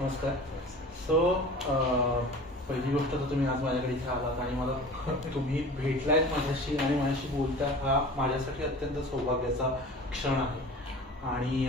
नमस्कार. सो पहिली गोष्ट तर तुम्ही आज माझ्याकडे इथे आलात आणि मला तुम्ही भेटलायत माझ्याशी आणि माझ्याशी बोलता हा माझ्यासाठी अत्यंत सौभाग्याचा क्षण आहे. आणि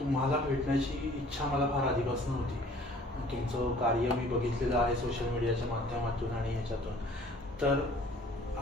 तुम्हाला भेटण्याची इच्छा मला फार आधीपासून होती. तुमचं कार्य मी बघितलेलं आहे सोशल मीडियाच्या माध्यमातून आणि ह्याच्यातून. तर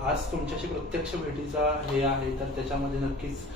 आज तुमच्याशी प्रत्यक्ष भेटीचा हे आहे तर त्याच्यामध्ये नक्कीच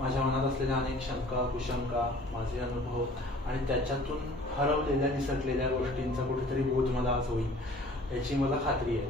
माझ्या मनात असलेल्या अनेक शंका कुशंका, माझे अनुभव आणि त्याच्यातून हरवलेल्या निसटलेल्या गोष्टींचा कुठेतरी बोध मला आज होईल याची मला खात्री आहे.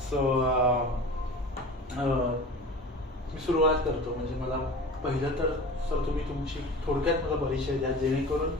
सो मी सुरुवात करतो. म्हणजे मला पहिलं तर सर तुम्ही तुमची थोडक्यात मला परिचय द्या जेणेकरून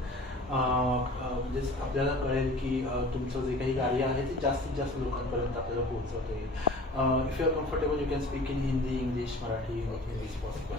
म्हणजे आपल्याला कळेल की तुमचं जे काही कार्य आहे ते जास्तीत जास्त लोकांपर्यंत आपल्याला पोहोचवता येईल. If you are comfortable you can speak in Hindi, English, Marathi, is possible.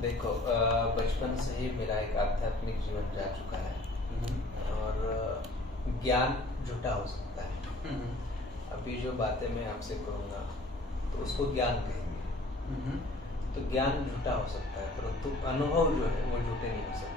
देखो, बचपन से ही मेरा एक आध्यात्मिक जीवन जा चुका है और ज्ञान झूठा हो सकता है. अभी जो बातें मैं आपसे करूँगा तो उसको ज्ञान कहेंगे. तो ज्ञान झूठा हो सकता है परंतु अनुभव जो है वो झूठे नहीं हो सकते.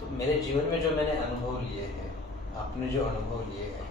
तो मेरे जीवन में जो मैंने अनुभव लिए हैं, आपने जो अनुभव लिए हैं,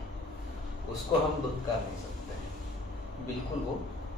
उसको हम धुतकार नहीं सकते. बिल्कुल वो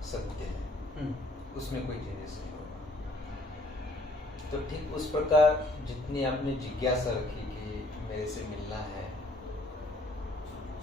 सत्य है. उसमें कोई चेंजेस नहीं होगा. तो ठीक उस प्रकार जितनी आपने जिज्ञासा रखी कि मेरे से मिलना है,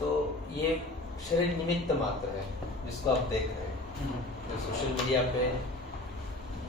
तो ये शरीर निमित्त मात्र है जिसको आप देख रहे हैं. जो सोशल मीडिया पे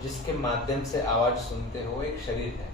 जिसके माध्यम से आवाज सुनते हो एक शरीर है.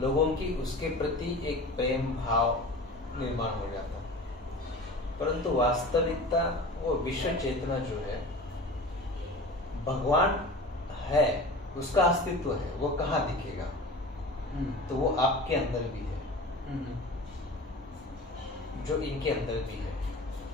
लोगों की उसके प्रति एक प्रेम भाव निर्माण हो जाता है. परंतु वास्तविकता वो विश्व चेतना जो है, भगवान है, उसका अस्तित्व है, वो कहाँ दिखेगा? तो वो आपके अंदर भी है, जो इनके अंदर भी है.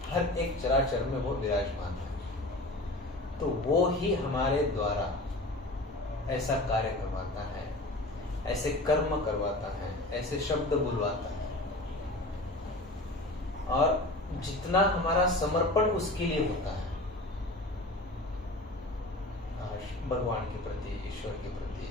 हर एक चराचर में वो विराजमान है. तो वो ही हमारे द्वारा ऐसा कार्य करवाता है, ऐसे कर्म करवाता है, ऐसे शब्द बुलवाता है. और जितना हमारा समर्पण उसके लिए होता है, भगवान के प्रति, ईश्वर के प्रति,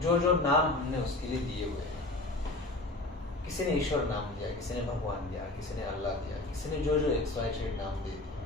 जो जो नाम हमने उसके लिए दिए हुए हैं. किसी ने ईश्वर नाम दिया, किसी ने भगवान दिया, किसी ने अल्लाह दिया, किसी ने जो जो XYZ नाम दे दिया.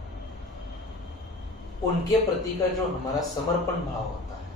उनके प्रति का जो हमारा समर्पण भाव होता है,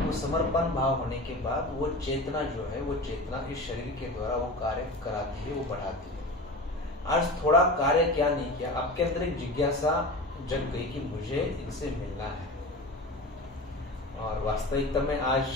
वो समर्पण भाव होने के बाद वो चेतना जो है, वो चेतना इस शरीर के द्वारा वो कार्य कराती है, वो बढ़ाती है. आज थोड़ा कार्य क्या नहीं किया, आपके अंदर एक जिज्ञासा जग गई कि मुझे इनसे मिलना है. और वास्तविकता में आज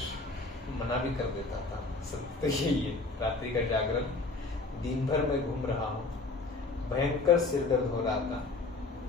मना भी कर देता था. सत्य यही है. रात्रि का जागरण, दिन भर मैं घूम रहा हूँ, भयंकर सिर दर्द हो रहा था,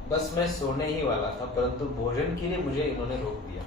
बस मैं सोने ही वाला था, परंतु भोजन के लिए मुझे इन्होंने रोक दिया,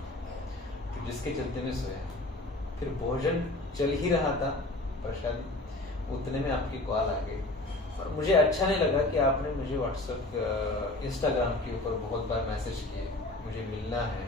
तो जिसके चलते मैं सोया. फिर भोजन चल ही रहा था, प्रसाद, उतने में आपकी कॉल आ गई. और मुझे अच्छा नहीं लगा कि आपने मुझे व्हाट्सएप, इंस्टाग्राम के ऊपर बहुत बार मैसेज किए, मुझे मिलना है,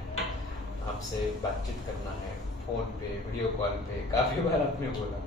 आपसे बातचीत करना है, फोन पे, वीडियो कॉल पे, काफी बार आपने बोला.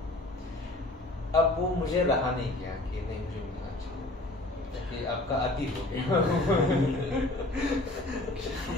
अब वो मुझे रहा नहीं गया कि नहीं मुझे मिलना चाहिए, कि आपका अति हो गया.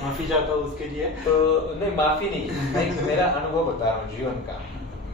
माफी चाहता हूँ उसके लिए. तो नहीं, माफी नहीं, मैं मेरा अनुभव बता रहा हूँ जीवन का.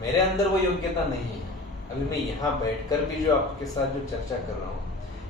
मेरे अंदर वो योग्यता नहीं है. अभी मैं यहाँ बैठकर भी जो आपके साथ जो चर्चा कर रहा हूँ,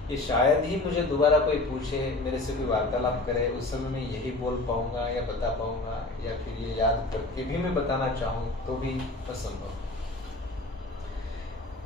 ये शायद ही मुझे दोबारा कोई पूछे, मेरे से कोई वार्तालाप करे, उस समय मैं यही बोल पाऊंगा या बता पाऊंगा, या फिर ये याद करके भी मैं बताना चाहूँ तो भी असंभव.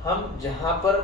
हम जहाँ पर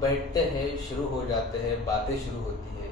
बैठते हैं, शुरू हो जाते हैं, बातें शुरू होती है,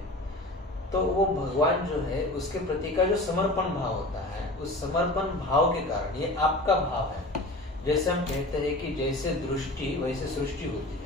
तो वो भगवान जो है उसके प्रति का जो समर्पण भाव होता है, उस समर्पण भाव के कारण ये आपका भाव है. जैसे हम कहते हैं कि जैसे दृष्टि वैसे सृष्टि होती है.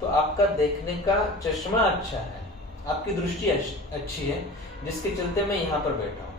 तो आपका देखने का चश्मा अच्छा है, आपकी दृष्टि अच्छी है, जिसके चलते मैं यहाँ पर बैठा हूँ.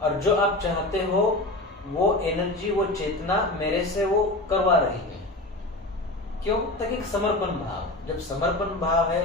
और जो आप चाहते हो वो एनर्जी, वो चेतना मेरे से वो करवा रही है. क्यों? ताकि एक समर्पण भाव, जब समर्पण भाव है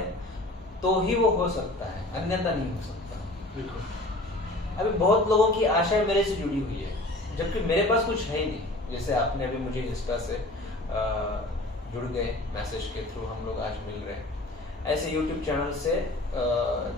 तो ही वो हो सकता है, अन्यथा नहीं हो सकता. बिल्कुल. अभी बहुत लोगों की आशाएं मेरे से जुड़ी हुई है, जबकि मेरे पास कुछ है ही नहीं. जैसे आपने अभी मुझे इंस्टा से जुड़ गए, मैसेज के थ्रू हम लोग आज मिल रहे हैं. ऐसे यूट्यूब चैनल से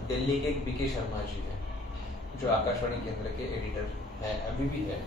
दिल्ली के BK शर्मा जी हैं, जो आकाशवाणी केंद्र के एडिटर है, अभी भी है।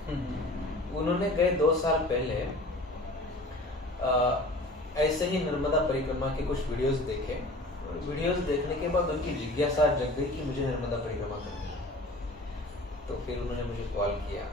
उन्होंने गए 2 साल पहले ऐसे ही नर्मदा परिक्रमा के कुछ वीडियोस देखे। वीडियोस देखने के बाद उनकी जिज्ञासा जग गई कि मुझे नर्मदा परिक्रमा करनी है। तो फिर उन्होंने मुझे कॉल किया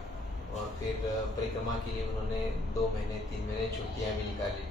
और फिर परिक्रमा के लिए उन्होंने 2 महीने 3 महीने छुट्टियां भी निकाली।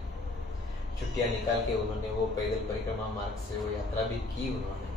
छुट्टियां निकाल के उन्होंने वो पैदल परिक्रमा मार्ग से वो यात्रा भी की उन्होंने।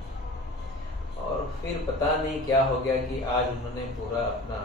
और फिर पता नहीं क्या हो गया कि आज उन्होंने पूरा अपना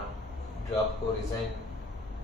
जॉब को रिजाइन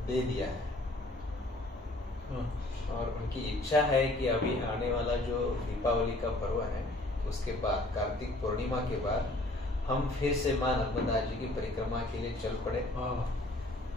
दे दिया है। और उनकी इच्छा है कि अभी आने वाला जो दीपावली का पर्व है उसके बाद, कार्तिक पूर्णिमा के बाद हम फिर से माँ नर्मदा जी की परिक्रमा के लिए चल पड़े।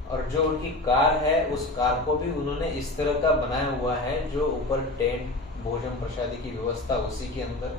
और जो उनकी कार है उस कार को भी उन्होंने इस तरह का बनाया हुआ है जो ऊपर टेंट, भोजन प्रसादी की व्यवस्था उसी के अंदर,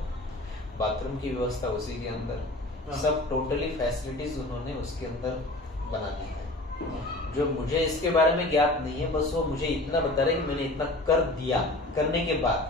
बाथरूम की व्यवस्था उसी के अंदर, सब टोटली फैसिलिटीज उन्होंने उसके अंदर बना दी है। जो मुझे इसके बारे में ज्ञात नहीं है, बस वो मुझे इतना बता रहे कि मैंने इतना कर दिया। करने के बाद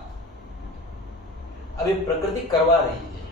अभी प्रकृति करवा रही है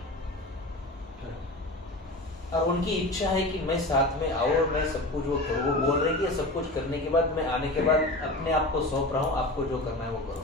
और उनकी इच्छा है कि मैं साथ में आऊं और मैं सब कुछ वो करूं। वो बोल रहे कि सब कुछ करने के बाद मैं आने के बाद अपने आप को सौंप रहा हूं, आपको जो करना है वो करो।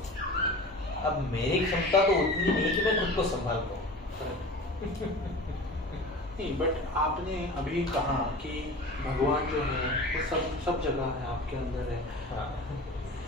अब मेरी क्षमता तो उतनी नहीं कि मैं खुद को संभाल पाऊं। नहीं, बट आपने अभी कहा कि भगवान जो है वो सब जगह है, आपके अंदर है। हाँ।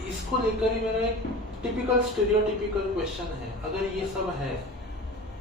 इसको लेकर ही मेरा एक टिपिकल स्टीरियोटिपिकल क्वेश्चन है, अगर ये सब है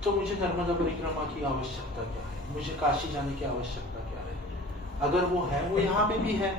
तो मुझे नर्मदा परिक्रमा की आवश्यकता क्या है? मुझे काशी जाने की आवश्यकता क्या है? अगर वो है, वो यहाँ पे भी है,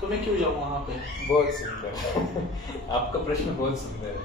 तो मैं क्यों जाऊँ वहाँ पे? बहुत सुंदर। आपका प्रश्न बहुत सुंदर है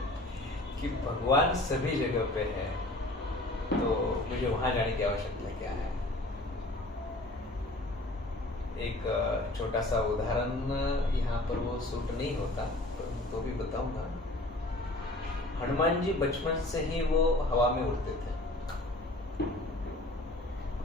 कि भगवान सभी जगह पे है तो मुझे वहां जाने की आवश्यकता क्या है। एक छोटा सा उदाहरण यहाँ पर वो सूट नहीं होता तो भी बताऊंगा। हनुमान जी बचपन से ही वो हवा में उड़ते थे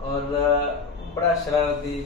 और बड़ा शरारती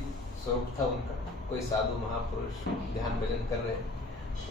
स्वरूप था उनका। कोई साधु महापुरुष ध्यान भजन कर रहे,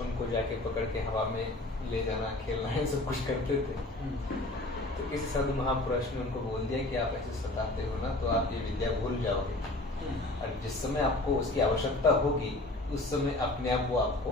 उनको जाके पकड़ के हवा में ले जाना, खेलना, ये सब कुछ करते थे। तो किसी साधु महापुरुष ने उनको बोल दिया कि आप ऐसे सताते हो ना तो आप ये विद्या भूल जाओगे और जिस समय आपको उसकी आवश्यकता होगी उस समय अपने आप वो आपको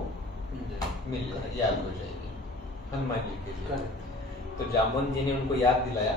मिल जाए, याद हो जाएगी। हनुमान जी के लिए तो जाम्बवन जी ने उनको याद दिलाया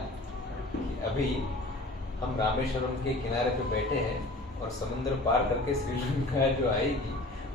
कि अभी हम रामेश्वरम के किनारे पे बैठे हैं और समुद्र पार करके श्रीलंका जो आएगी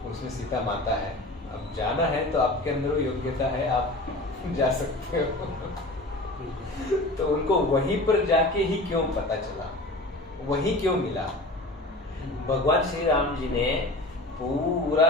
उसमें सीता माता है। अब जाना है तो आपके अंदर वो योग्यता है, आप जा सकते हो। तो उनको वहीं पर जाके ही क्यों पता चला, वहीं क्यों मिला? भगवान श्री राम जी ने पूरा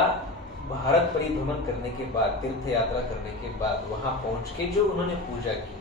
भारत परिभ्रमण करने के बाद, तीर्थ यात्रा करने के बाद वहां पहुंच के जो उन्होंने पूजा की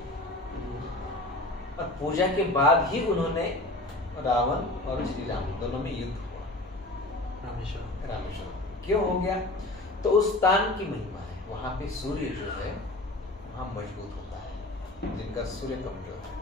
और पूजा के बाद ही उन्होंने रावण और श्री राम दोनों में युद्ध हुआ। रामेश्वरम क्यों हो गया? तो उस स्थान की महिमा है। वहां पे सूर्य जो है वहां मजबूत होता है, जिनका सूर्य कमजोर है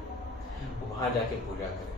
वो वहां जाके पूजा करें।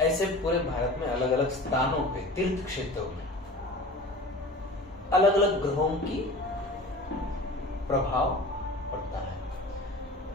ऐसे पूरे भारत में अलग अलग स्थानों पे, तीर्थ क्षेत्रों में अलग अलग ग्रहों की प्रभाव पड़ता है।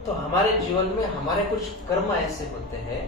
तो हमारे जीवन में हमारे कुछ कर्म ऐसे होते हैं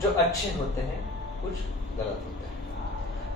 जो अच्छे होते हैं, कुछ गलत होते हैं।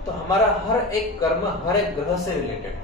तो हमारा हर एक कर्म हर एक ग्रह से रिलेटेड है।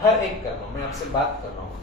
हर एक कर्म, मैं आपसे बात कर रहा हूँ,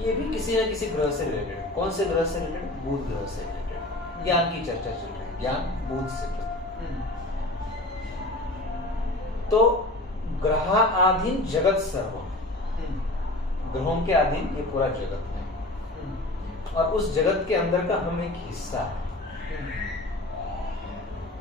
ये भी किसी न किसी ग्रह से रिलेटेड है। कौन से ग्रह से रिलेटेड? बुध ग्रह से रिलेटेड। ज्ञान की चर्चा चल रही है, ज्ञान बुध से। तो ग्रहाधीन जगत सर्वम, ग्रहों के अधीन ये पूरा जगत है और उस जगत के अंदर का हम एक हिस्सा है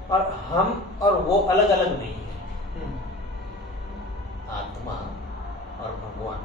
और हम और वो अलग अलग नहीं है। आत्मा और भगवान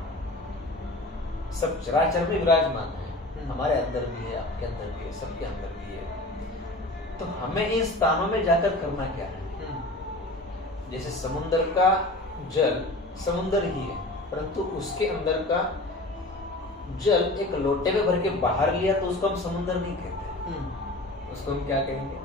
सब चराचर में विराजमान है, हमारे अंदर भी है, आपके अंदर भी है, सबके अंदर भी है। तो हमें इन स्थानों में जाकर करना क्या है? जैसे समुद्र का जल समुद्र ही है, परंतु उसके अंदर का जल एक लोटे में भर के बाहर लिया तो उसको हम समुद्र नहीं कहते। उसको हम क्या कहेंगे?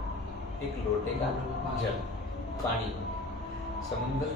एक लोटे का जल, पानी। समुद्र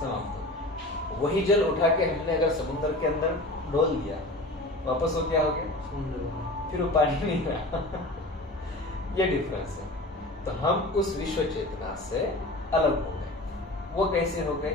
समाप्त। वही जल उठा के हमने अगर समुद्र के अंदर डोल दिया, वापस वो क्या हो गया? फिर वो पानी नहीं रहा। ये डिफरेंस है। तो हम उस विश्व चेतना से अलग हो गए। वो कैसे हो गए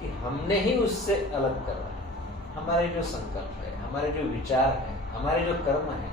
कि हमने ही उससे अलग कर रहे हैं। हमारे जो संकल्प है, हमारे जो विचार है, हमारे जो कर्म है,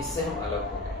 इससे हम अलग हो गए।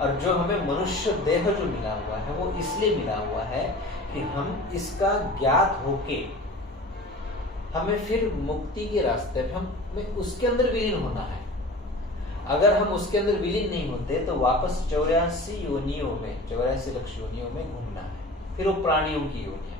और जो हमें मनुष्य देह जो मिला हुआ है वो इसलिए मिला हुआ है कि हम इसका ज्ञात होके हमें फिर मुक्ति के रास्ते पे हमें उसके अंदर विलीन होना है। अगर हम उसके अंदर विलीन नहीं होते तो वापस 84 योनियों में, 84 लक्ष योनियों में घूमना है। फिर वो प्राणियों की योनियां,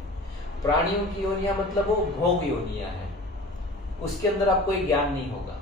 प्राणियों की योनियां मतलब वो भोग योनियां हैं। उसके अंदर आपको कोई ज्ञान नहीं होगा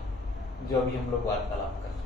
जो अभी हम लोग वार्तालाप कर रहे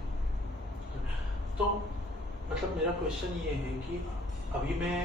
हैं। तो मतलब मेरा क्वेश्चन ये है कि अभी मैं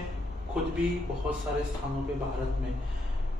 खुद भी बहुत सारे स्थानों पे भारत में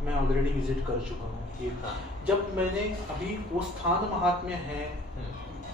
मैं ऑलरेडी विजिट कर चुका हूँ। हाँ। जब मैंने अभी वो स्थान महात्म्य है,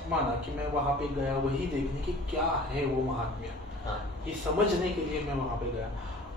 माना कि मैं वहां पे गया वही देखने की क्या है वो महात्म्य, हाँ। ये समझने के लिए मैं वहां पे गया।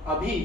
अभी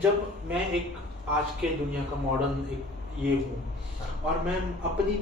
जब मैं एक आज के दुनिया का मॉडर्न एक ये हूँ, हाँ। और मैं अपनी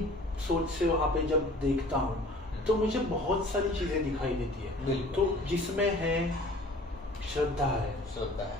सोच से वहां पे जब देखता हूँ तो मुझे बहुत सारी चीजें दिखाई देती है। तो जिसमें है श्रद्धा है, श्रद्धा है,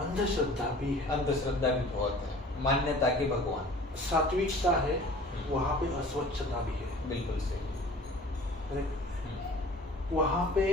अंधश्रद्धा भी है, अंधश्रद्धा भी बहुत है, मान्यता के भगवान, सात्विकता है, वहां पे अस्वच्छता भी है। बिल्कुल सही। वहां पे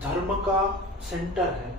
धर्म का सेंटर है,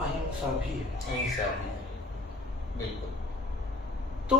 अहिंसा भी है, अहिंसा भी है, बिल्कुल। तो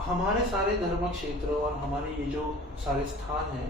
हमारे सारे धर्म क्षेत्र और हमारे ये जो सारे स्थान हैं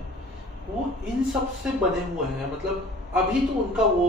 वो इन सब से बने हुए हैं। मतलब अभी तो उनका वो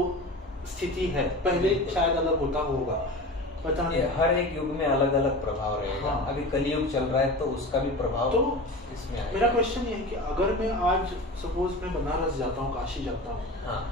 स्थिति है, पहले शायद अलग होता होगा, पता नहीं। हर एक युग में अलग अलग प्रभाव रहेगा। हाँ। अभी कलयुग चल रहा है तो उसका भी प्रभाव तो इसमें आएगा। मेरा क्वेश्चन ये है कि अगर मैं आज सपोज मैं बनारस जाता हूँ, काशी जाता हूँ, हाँ।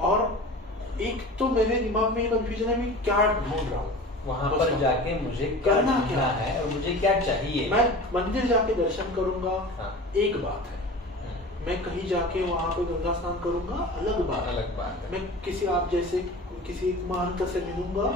और एक तो मेरे दिमाग में ये कंफ्यूजन है मैं क्या ढूंढ रहा हूँ वहां पर जाके मुझे करना क्या क्या है और मुझे क्या चाहिए। मैं मंदिर जाके दर्शन करूंगा, हाँ। एक बात है। मैं कहीं जाके वहां पे गंगा स्नान करूंगा, अलग बात है। मैं किसी आप जैसे किसी महंत से मिलूंगा,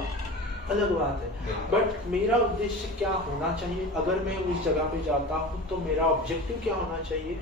अलग बात है। बट मेरा उद्देश्य क्या होना चाहिए? अगर मैं उस जगह पे जाता हूँ तो मेरा ऑब्जेक्टिव क्या होना चाहिए,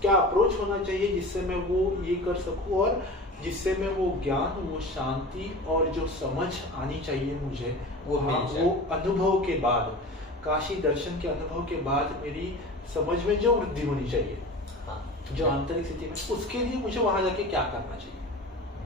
क्या अप्रोच होना चाहिए जिससे मैं वो ये कर सकूं और जिससे मैं वो ज्ञान, वो शांति और जो समझ आनी चाहिए मुझे वो अनुभव के बाद, काशी दर्शन के अनुभव के बाद मेरी समझ में जो वृद्धि होनी चाहिए, हाँ। जो आंतरिक स्थिति में, उसके लिए मुझे वहां जाके क्या करना चाहिए?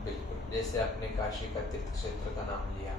बिल्कुल, जैसे आपने काशी का तीर्थ क्षेत्र का नाम लिया,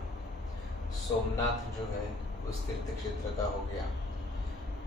सोमनाथ जो है उस तीर्थ क्षेत्र का हो गया।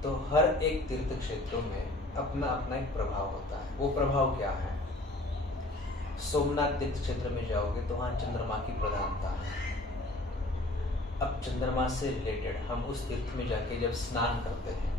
तो हर एक तीर्थ क्षेत्रों में अपना अपना एक प्रभाव होता है। वो प्रभाव क्या है? सोमनाथ तीर्थ क्षेत्र में जाओगे तो वहां चंद्रमा की प्रधानता है। अब चंद्रमा से रिलेटेड हम उस तीर्थ में जाके जब स्नान करते हैं,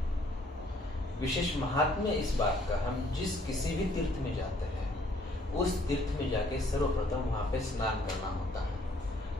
विशेष महात्म्य इस बात का, हम जिस किसी भी तीर्थ में जाते हैं उस तीर्थ में जाके सर्वप्रथम वहां पे स्नान करना होता है।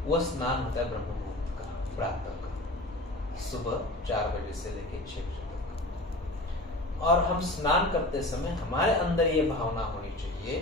वह स्नान होता है ब्रह्म मुहूर्त का, प्रातः का, सुबह 4 बजे से लेकर 6 बजे तक। और हम स्नान करते समय हमारे अंदर ये भावना होनी चाहिए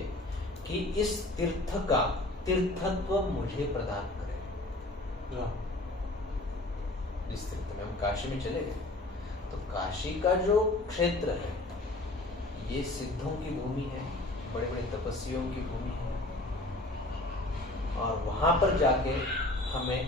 कि इस तीर्थ का तीर्थत्व मुझे प्रदान करे। इस तीर्थ में हम काशी में चले गए तो काशी का जो क्षेत्र है ये सिद्धों की भूमि है, बड़े बड़े तपस्वियों की भूमि है। और वहां पर जाके हमें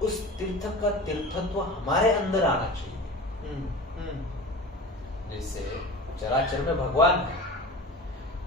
उस तीर्थ का तीर्थत्व हमारे अंदर आना चाहिए। जैसे चराचर में भगवान है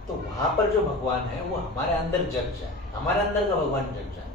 तो वहां पर जो भगवान है वो हमारे अंदर जग जाए, हमारे अंदर का भगवान जग जाए।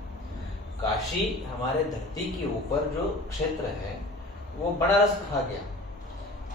काशी हमारे धरती के ऊपर जो क्षेत्र है वो बनारस कहा गया,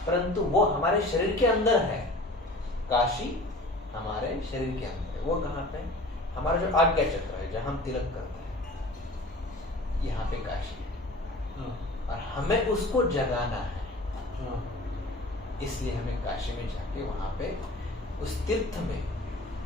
परंतु वो हमारे शरीर के अंदर है। काशी हमारे शरीर के अंदर है। वो कहाँ पे? हमारा जो आज्ञा चक्र है, जहां हम तिलक करते हैं, यहाँ पे काशी है। और हमें उसको जगाना है, इसलिए हमें काशी में जाके वहां पे उस तीर्थ में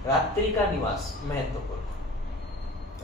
रात्रि का निवास महत्वपूर्ण,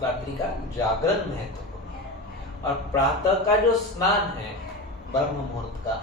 रात्रि का जागरण महत्वपूर्ण, और प्रातः का जो स्नान है ब्रह्म मुहूर्त का,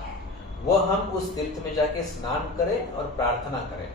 वो हम उस तीर्थ में जाके स्नान करें और प्रार्थना करें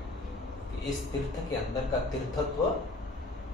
कि इस तीर्थ के अंदर का तीर्थत्व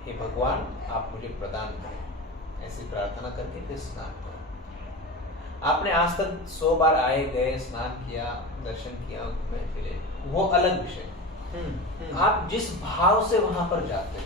हे भगवान आप मुझे प्रदान करें। ऐसी प्रार्थना करके फिर स्नान करें। आपने आज तक 100 बार आए गए, स्नान किया, दर्शन किया, घूमे फिरे, वो अलग विषय। आप जिस भाव से वहां पर जाते हो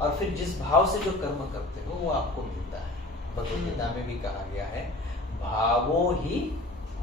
और फिर जिस भाव से जो कर्म करते हो वो आपको मिलता है। भगवद गीता में भी कहा गया है भावो ही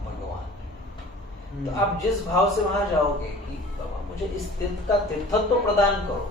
भगवान है। तो आप जिस भाव से वहां जाओगे कि बाबा मुझे इस तीर्थ का तीर्थत्व प्रदान करो,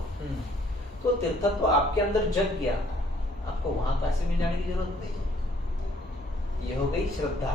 तो तीर्थत्व आपके अंदर जग गया, आपको वहां काशी में जाने की जरूरत नहीं। ये हो गई श्रद्धा।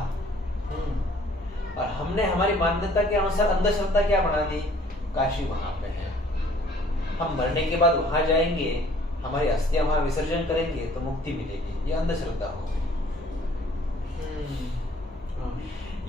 और हमने हमारी मान्यता के अनुसार अंधश्रद्धा क्या बना दी, काशी वहां पे है, हम मरने के बाद वहां जाएंगे, हमारी अस्थियां वहां विसर्जन करेंगे तो मुक्ति मिलेगी, ये अंधश्रद्धा हो गई।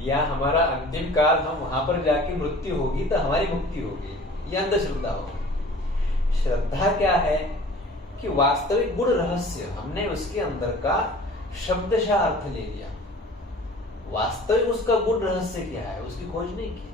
या हमारा अंतिम काल हम वहां पर जाके मृत्यु होगी तो हमारी मुक्ति होगी, ये अंधश्रद्धा हो गई। श्रद्धा क्या है कि वास्तविक गुण रहस्य हमने उसके अंदर का शब्दशः अर्थ ले लिया, वास्तविक उसका गुण रहस्य क्या है उसकी खोज नहीं की।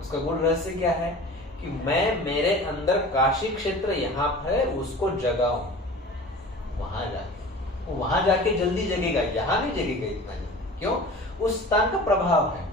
उसका गुण रहस्य क्या है कि मैं मेरे अंदर काशी क्षेत्र यहां पर है उसको जगाऊं, वहां जाके जल्दी जगेगा, यहां नहीं जगेगा इतना जल्दी। क्यों? उस स्थान का प्रभाव है,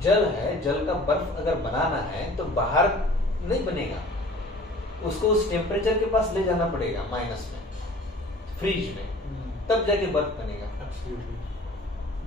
जल है, जल का बर्फ अगर बनाना है तो बाहर नहीं बनेगा, उसको उस टेम्परेचर के पास ले जाना पड़ेगा, माइनस में, फ्रीज में, तब जाके बर्फ बनेगा।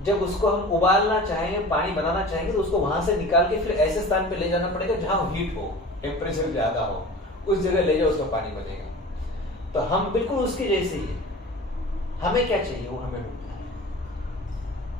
जब उसको हम उबालना चाहेंगे, पानी बनाना चाहेंगे तो उसको वहां से निकाल के फिर ऐसे स्थान पे ले जाना पड़ेगा जहां हीट हो, टेम्परेचर ज्यादा हो, उस जगह ले जाओ उसका पानी बनेगा। तो हम बिल्कुल उसके जैसे ही है। हमें क्या चाहिए, वो हमें मिलना है।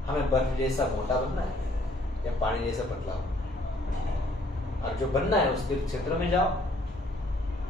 हमें बर्फ जैसा मोटा बनना है या पानी जैसा पतला बनना है, और जो बनना है उसके क्षेत्र में जाओ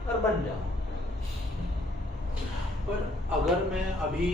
और बन जाओ। पर अगर मैं अभी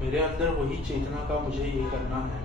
मेरे अंदर वही चेतना का मुझे ये करना है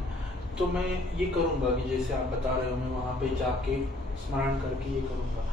तो मैं ये करूँगा कि जैसे आप बता रहे हो मैं वहाँ पे जाके स्मरण करके ये करूँगा।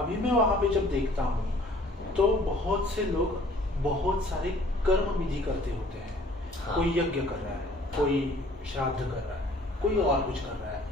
अभी मैं वहाँ पे जब देखता हूँ तो बहुत से लोग बहुत सारे कर्म विधि करते होते हैं। हाँ। कोई यज्ञ कर रहा है, कोई श्राद्ध कर रहा है, कोई और कुछ कर रहा है।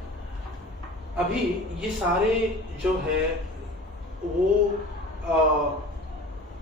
अभी ये सारे जो है वो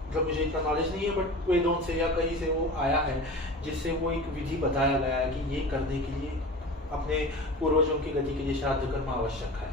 मतलब मुझे इतना नॉलेज नहीं है, बट वेदों से या कहीं से वो आया है जिससे वो एक विधि बताया गया है कि ये करने के लिए अपने पूर्वजों की गति के लिए श्राद्ध कर्म आवश्यक है।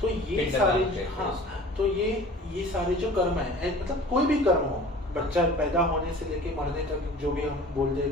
तो ये सारे, हाँ, तो ये सारे जो कर्म है, मतलब कोई भी कर्म हो, बच्चा पैदा होने से लेके मरने तक जो भी हम बोलते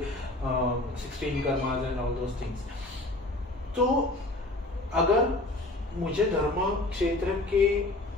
16 karmas and all those things. तो अगर मुझे धर्म क्षेत्र के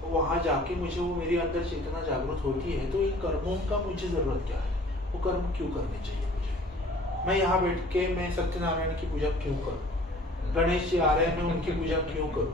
वहां जाके मुझे वो मेरे अंदर चेतना जागृत होती है तो इन कर्मों का मुझे जरूरत क्या है, वो कर्म क्यों करने चाहिए मुझे। मैं यहाँ बैठ के मैं सत्यनारायण की पूजा क्यों करूँ, गणेश जी आ रहे हैं मैं उनकी पूजा क्यों करूँ।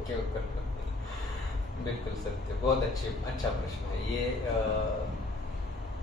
बिल्कुल सत्य, बहुत अच्छा प्रश्न है ये।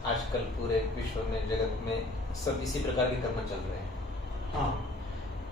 आजकल पूरे विश्व में, जगत में सब इसी प्रकार के कर्म चल रहे हैं। हाँ,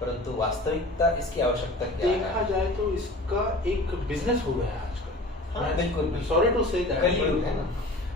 परंतु वास्तविकता इसकी आवश्यकता क्या है? देखा जाए तो इसका एक बिजनेस हो गया है आजकल। हाँ, बिल्कुल। सॉरी टू से दैट, कलयुग है ना,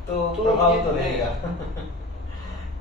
तो प्रभाव तो रहेगा।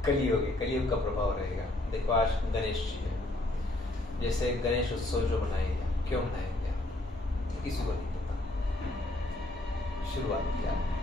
कलयुग का प्रभाव रहेगा। देखो आज गणेश जी है, जैसे गणेश उत्सव जो मनाया गया, क्यों मनाया गया किसी को नहीं पता, शुरुआत क्या है,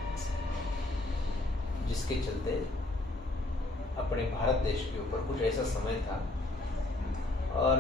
जिसके चलते अपने भारत देश के ऊपर कुछ ऐसा समय था और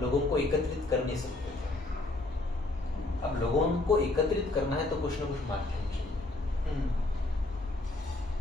लोगों को एकत्रित कर नहीं सकते थे। अब लोगों को एकत्रित करना है तो कुछ ना कुछ माध्यम चाहिए,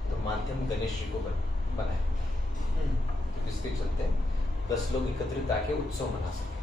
तो माध्यम गणेश जी को बनाए, जिसके चलते 10 लोग एकत्रित आके उत्सव मना सके।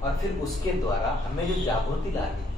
और फिर उसके द्वारा हमें जो जागृति लानी है,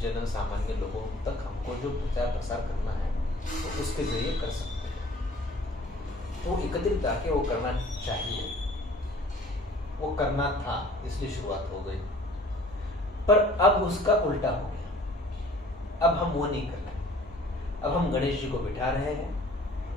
जन सामान्य लोगों तक हमको जो प्रचार प्रसार करना है तो उसके जरिए कर सकते हैं। तो एकत्रित आके वो करना चाहिए, वो करना था, इसलिए शुरुआत हो गई। पर अब उसका उल्टा हो गया, अब हम वो नहीं कर रहे। अब हम गणेश जी को बिठा रहे हैं,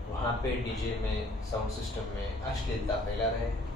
वहां पे डीजे में, साउंड सिस्टम में अश्लीलता फैला रहे हैं,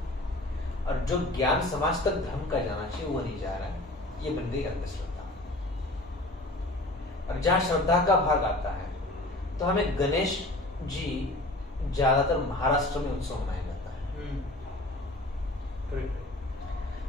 और जो ज्ञान समाज तक धर्म का जाना चाहिए वो नहीं जा रहा है। ये बन गई अंधश्रद्धा। और जहां श्रद्धा का भाग आता है तो हमें गणेश जी ज्यादातर महाराष्ट्र में उत्सव मनाया जाता है।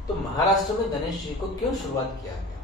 तो महाराष्ट्र में गणेश जी को क्यों शुरुआत किया गया?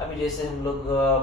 अभी जैसे हम लोग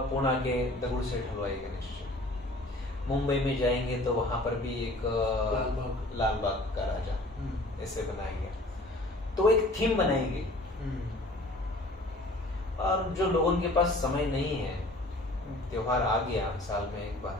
पुणे के दगुड़ से हलवाई गणेश जी, मुंबई में जाएंगे तो वहां पर भी एक लालबाग का राजा ऐसे बनाया गया, तो एक थीम बनाई गई और जो लोगों के पास समय नहीं है, त्योहार आ गया साल में एक बार,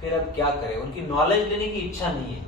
फिर अब क्या करें, उनकी नॉलेज लेने की इच्छा नहीं है,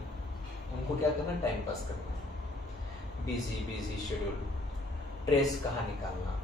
उनको क्या करना, टाइम पास करना है, बिजी शेड्यूल, ट्रेस कहाँ निकालना,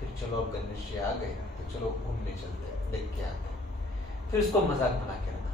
फिर चलो अब गणेश जी आ गए तो चलो घूमने चलते हैं, देख के आते हैं, फिर उसको मजाक बना के रखा।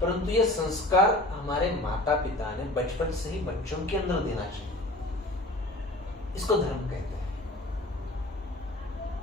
परंतु ये संस्कार हमारे माता पिता ने बचपन से ही बच्चों के अंदर देना चाहिए, इसको धर्म कहते हैं।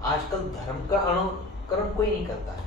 आजकल धर्म का अनुकरण कोई नहीं करता है।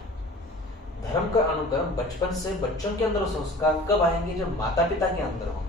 धर्म का अनुकरण बचपन से बच्चों के अंदर संस्कार कब आएंगे, जब माता पिता के अंदर होंगे।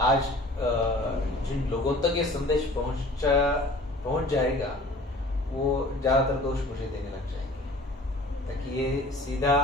आज जिन लोगों तक ये संदेश पहुंच जाएगा, वो ज्यादातर दोष मुझे देने लग जाएंगे, ताकि ये सीधा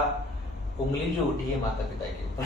उंगली जो उठी है माता पिता के ऊपर।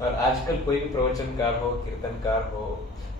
और आजकल कोई भी प्रवचनकार हो, कीर्तनकार हो,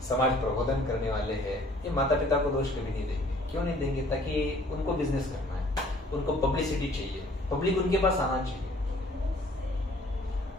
समाज प्रबोधन करने वाले हैं, ये माता पिता को दोष कभी नहीं देंगे। क्यों नहीं देंगे? ताकि उनको बिजनेस करना है, उनको पब्लिसिटी चाहिए, पब्लिक उनके पास आना चाहिए।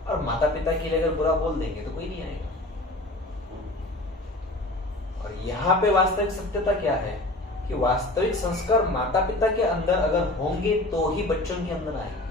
और माता पिता के लिए अगर बुरा बोल देंगे तो कोई नहीं आएगा। और यहाँ पे वास्तविक सत्यता क्या है कि वास्तविक संस्कार माता पिता के अंदर अगर होंगे तो ही बच्चों के अंदर आएंगे।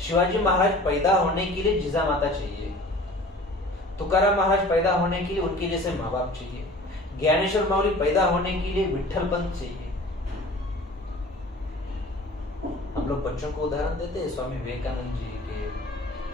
शिवाजी महाराज पैदा होने के लिए जिजा माता चाहिए, तुकाराम महाराज पैदा होने के लिए उनके जैसे माँ बाप चाहिए, ज्ञानेश्वर माउली पैदा होने के लिए विठल पंत चाहिए। हम लोग बच्चों को उदाहरण देते हैं स्वामी विवेकानंद जी के,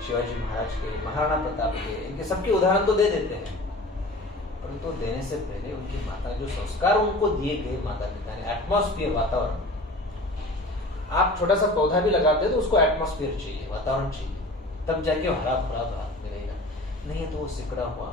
शिवाजी महाराज के, महाराणा प्रताप के, इनके सबके उदाहरण तो दे देते हैं, परंतु देने से पहले उनकी माता, जो संस्कार उनको दिए गए माता पिता ने, एटमॉस्फेयर, वातावरण। आप छोटा सा पौधा भी लगाते हैं तो उसको एटमॉस्फेयर चाहिए, वातावरण चाहिए, तब जाके हरा भरा हाथ मिलेगा, नहीं तो वो सिकड़ा हुआ,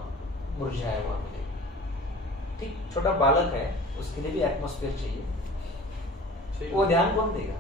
मुरझाया हुआ मिलेगा। ठीक, छोटा बालक है, उसके लिए भी एटमॉस्फेयर चाहिए, वो ध्यान कौन देगा?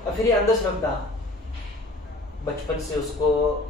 और फिर ये अंधश्रद्धा, बचपन से उसको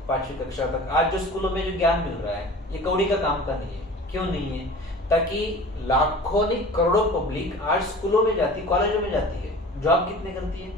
5वीं कक्षा तक, आज जो स्कूलों में जो ज्ञान मिल रहा है, ये कौड़ी का काम का नहीं है। क्यों नहीं है? ताकि लाखों नहीं करोड़ों पब्लिक आज स्कूलों में जाती, कॉलेजों में जाती है, जॉब कितने करती है?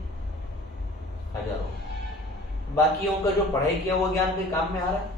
हजारों। बाकियों का जो पढ़ाई किया वो ज्ञान के काम में आ रहा है?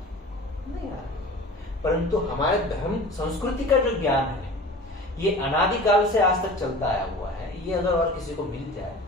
नहीं आ रहा। परंतु हमारे धर्म संस्कृति का जो ज्ञान है, ये अनादिकाल से आज तक चलता आया हुआ है। ये अगर और किसी को मिल जाए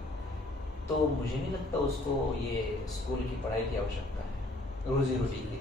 तो मुझे नहीं लगता उसको ये स्कूल की पढ़ाई की आवश्यकता है रोजी रोटी के लिए।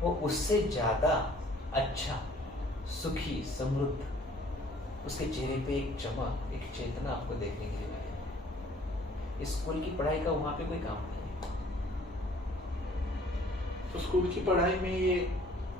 वो उससे ज्यादा अच्छा, सुखी, समृद्ध, उसके चेहरे पे एक चमक, एक चेतना आपको देखने के लिए मिलेगी। स्कूल की पढ़ाई का वहां पे कोई काम नहीं है। तो स्कूल की पढ़ाई में ये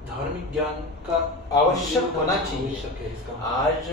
धार्मिक ज्ञान का आवश्यक होना चाहिए। आवश्यक है इसका। आज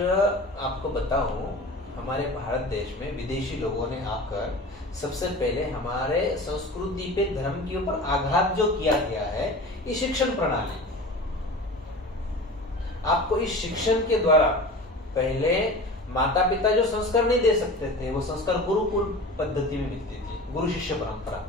आपको बताऊं, हमारे भारत देश में विदेशी लोगों ने आकर सबसे पहले हमारे संस्कृति पे, धर्म के ऊपर आघात जो किया गया है, ये शिक्षण प्रणाली। आपको इस शिक्षण के द्वारा पहले माता पिता जो संस्कार नहीं दे सकते थे, वो संस्कार गुरुकुल पद्धति में मिलती थी, गुरु शिष्य परंपरा।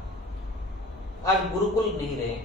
आज गुरुकुल नहीं रहे,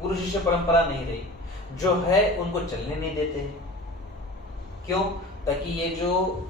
गुरु शिष्य परंपरा नहीं रही, जो है उनको चलने नहीं देते हैं। क्यों? ताकि ये जो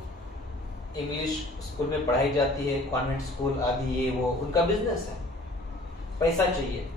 इंग्लिश स्कूल में पढ़ाई जाती है, कॉन्वेंट स्कूल आदि, ये वो उनका बिजनेस है, पैसा चाहिए।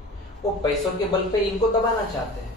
वो पैसों के बल पे इनको दबाना चाहते हैं,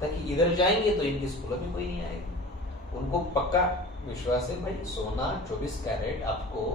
ताकि इधर जाएंगे तो इनके स्कूलों में कोई नहीं आएगा। उनको पक्का विश्वास है, भाई सोना 24 कैरेट आपको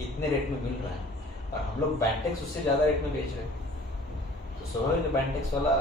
इतने रेट में मिल रहा है, और हम लोग बैंटेक्स उससे ज्यादा रेट में बेच रहे हैं। तो स्वाभाविक बैंटेक्स वाला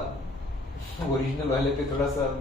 ओरिजिनल वाले पे थोड़ा सा।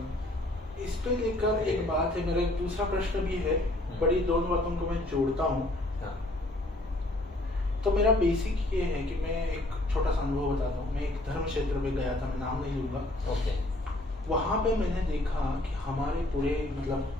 इस पे लेकर एक बात है, मेरा एक दूसरा प्रश्न भी है, बड़ी दोनों बातों को मैं जोड़ता हूँ। हाँ। तो मेरा बेसिक ये है कि मैं एक छोटा सा अनुभव बताता हूँ। मैं एक धर्म क्षेत्र में गया था, मैं नाम नहीं लूंगा। ओके। वहां पे मैंने देखा कि हमारे पूरे मतलब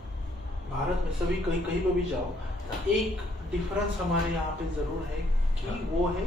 भारत में सभी कहीं कहीं पे भी जाओ, एक डिफरेंस हमारे यहाँ पे जरूर है कि हाँ। वो है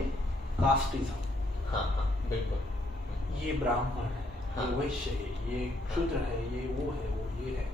कास्टिज्म। हाँ हाँ बिल्कुल। ये ब्राह्मण है, हाँ। ये वैश्य है, ये शूद्र है, ये वो है, वो ये है,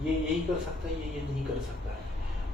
ये यही कर सकता है, ये नहीं कर सकता है।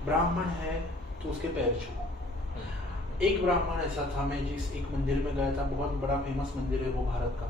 ब्राह्मण है तो उसके पैर छू। एक ब्राह्मण ऐसा था, मैं जिस एक मंदिर में गया था, बहुत बड़ा फेमस मंदिर है वो भारत का,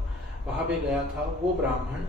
वहां पे गया था। वो ब्राह्मण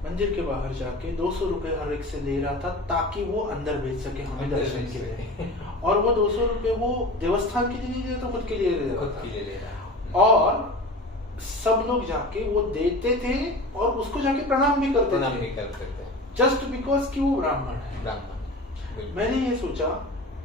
मंदिर के बाहर जाके 200 रुपए हर एक से ले रहा था, ताकि वो अंदर भेज सके हमें दर्शन के लिए। और वो 200 रुपए वो देवस्थान के लिए नहीं दे रहा था, खुद के लिए ले रहा था। और सब लोग जाके वो देते थे और उसको जाके प्रणाम भी करते थे। जस्ट बिकॉज कि वो ब्राह्मण है। ब्राह्मण। मैंने ये सोचा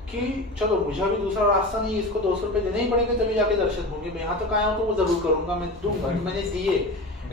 कि चलो मुझे अभी दूसरा रास्ता नहीं है, इसको 200 रुपए देने ही पड़ेंगे तभी जाके दर्शन होंगे। मैं यहाँ तक आया हूँ तो वो जरूर करूंगा, मैं दूंगा। मैंने दिए,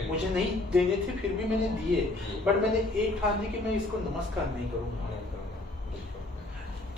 मुझे नहीं देने थे फिर भी मैंने दिए, बट मैंने एक ठान ली कि मैं इसको नमस्कार नहीं करूंगा।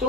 तो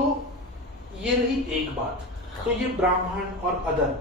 ये रही एक बात। तो ये ब्राह्मण और अदर।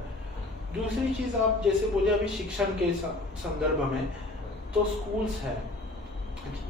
दूसरी चीज आप जैसे बोले अभी शिक्षण के संदर्भ में, तो स्कूल्स है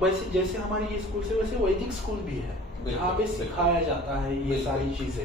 वैसे, जैसे हमारे ये स्कूल से वैसे वैदिक स्कूल भी है जहाँ पे सिखाया जाता है ये सारी चीजें।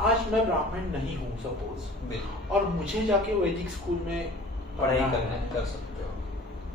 आज मैं ब्राह्मण नहीं हूँ सपोज, और मुझे जाके वैदिक स्कूल में पढ़ाई करना कर सकते हो,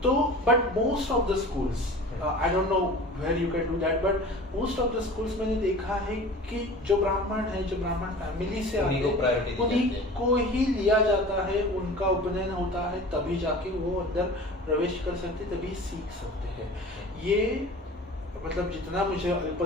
तो but most of the schools, I don't know where you can do that, but most of the schools मैंने देखा है कि जो ब्राह्मण है, जो ब्राह्मण फैमिली से आते हैं उन्हीं को ही लिया जाता है, उनका उपनयन होता है, तभी जाके वो अंदर प्रवेश कर सकते, तभी सीख सकते हैं। ये मतलब जितना मुझे अल्प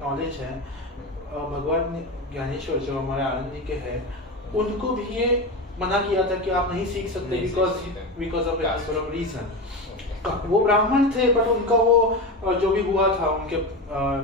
नॉलेज है, भगवान ज्ञानेश्वर जो हमारे आनंदी के हैं, उनको भी ये मना किया था कि आप नहीं सीख सकते बिकॉज ऑफ रीजन। वो ब्राह्मण थे बट उनका वो जो भी हुआ था उनके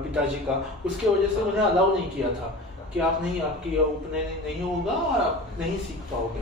पिताजी का, उसके वजह से उन्हें अलाउ नहीं किया था कि आप नहीं, आपकी उपनयन नहीं होगा और आप नहीं सीख पाओगे।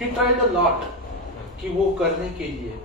ही ट्राइड अ लॉट कि वो करने के लिए।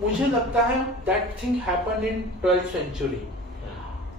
मुझे लगता है that thing happened in 12th century.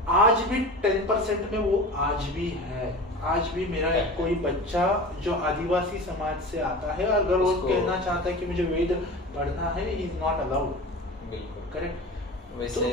आज भी 10% में वो आज भी है। आज भी मेरा कोई बच्चा जो आदिवासी समाज से आता है, अगर वो कहना चाहता है कि मुझे वेद पढ़ना है, ही इज नॉट अलाउड। बिल्कुल करेक्ट। वैसे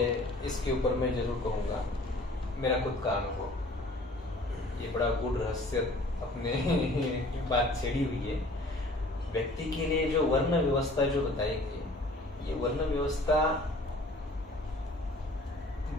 इसके ऊपर मैं जरूर कहूँगा, मेरा खुद का अनुभव, ये बड़ा गूढ़ रहस्य अपने बात छेड़ी हुई है। व्यक्ति के लिए जो वर्ण व्यवस्था जो बताई गई, ये वर्ण व्यवस्था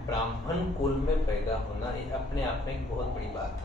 ब्राह्मण कुल में पैदा होना ये अपने आप में एक बहुत बड़ी बात है।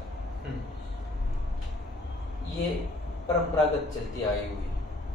ये परंपरागत चलती आई हुई,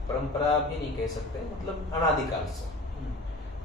परंपरा भी नहीं कह सकते, मतलब अनादिकाल से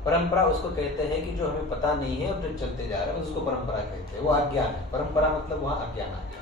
परंपरा उसको कहते हैं कि जो हमें पता नहीं है और जो चलते जा रहे हैं उसको परंपरा कहते हैं। वो अज्ञान है, परंपरा मतलब वहाँ अज्ञान आ गया।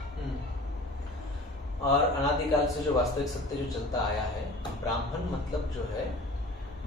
और अनादिकाल से जो वास्तविक सत्य जो चलता आया है, ब्राह्मण मतलब जो है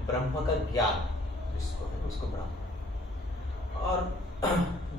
ब्रह्म का ज्ञान जिसको है उसको ब्राह्मण। और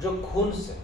जो खून से,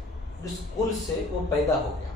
जिस कुल से वो पैदा हो गया,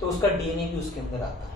तो उसका डीएनए भी उसके अंदर आता है।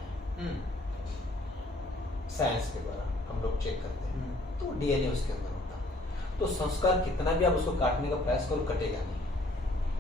साइंस के द्वारा हम लोग चेक करते हैं, तो डीएनए उसके अंदर होता है। तो संस्कार कितना भी आप उसको काटने का प्रयास करो, कटेगा नहीं,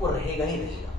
वो रहेगा ही रहेगा।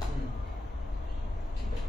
ठीक है।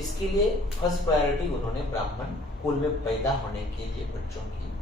इसके लिए फर्स्ट प्रायोरिटी उन्होंने ब्राह्मण कुल में पैदा होने के लिए बच्चों की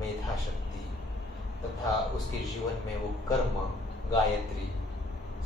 मेधा शक्ति तथा उसके जीवन में वो कर्म, गायत्री,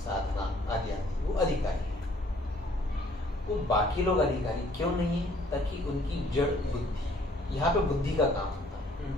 साधना आदि आदि, वो अधिकारी है। वो बाकी लोग अधिकारी क्यों नहीं है? ताकि उनकी जड़ बुद्धि, यहाँ पे बुद्धि का काम होता है।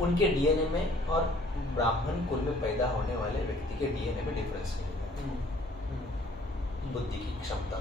उनके डीएनए में और ब्राह्मण कुल में पैदा होने वाले व्यक्ति के डीएनए में डिफरेंस मिलेगा। बुद्धि की क्षमता,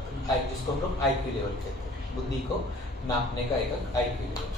जिसको हम लोग आईक्यू लेवल कहते हैं, बुद्धि को नापने का एक आईक्यू लेवल।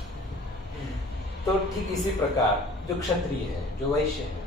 तो ठीक इसी प्रकार जो क्षत्रिय है, जो वैश्य है,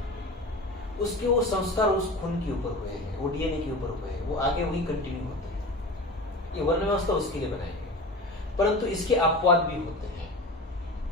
उसके वो संस्कार उस खून के ऊपर हुए हैं, वो डीएनए के ऊपर हुए हैं, वो आगे वही कंटिन्यू होते हैं। ये वर्ण व्यवस्था उसके लिए बनाई गई। परंतु इसके अपवाद भी होते हैं।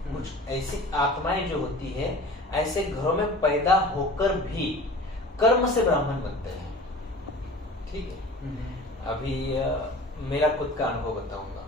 कुछ ऐसी आत्माएं जो होती है, ऐसे घरों में पैदा होकर भी कर्म से ब्राह्मण बनते हैं। ठीक है। अभी मेरा खुद का अनुभव बताऊंगा।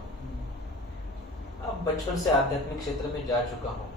अब बचपन से आध्यात्मिक क्षेत्र में जा चुका हूँ।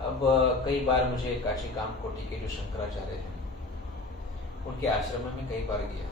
अब कई बार मुझे काशी कामकोटि के जो शंकराचार्य हैं, उनके आश्रम में कई बार गया,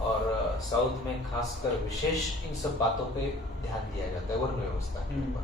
और साउथ में खासकर विशेष इन सब बातों पे ध्यान दिया जाता है, वर्ण व्यवस्था के ऊपर।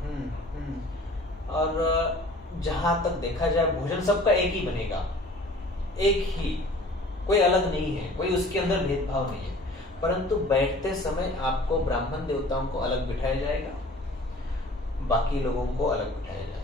और जहां तक देखा जाए, भोजन सबका एक ही बनेगा, एक ही, कोई अलग नहीं है, कोई उसके अंदर भेदभाव नहीं है। परंतु बैठते समय आपको ब्राह्मण देवताओं को अलग बिठाया जाएगा, बाकी लोगों को अलग बिठाया जाएगा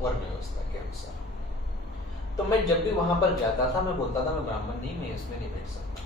वर्ण व्यवस्था के अनुसार। तो मैं जब भी वहां पर जाता था, मैं बोलता था मैं ब्राह्मण नहीं, मैं इसमें नहीं बैठ सकता।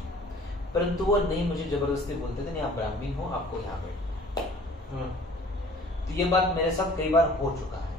परंतु वो नहीं, मुझे जबरदस्ती बोलते थे, नहीं आप ब्राह्मण हो, आपको यहाँ बैठना। तो ये बात मेरे साथ कई बार हो चुका है।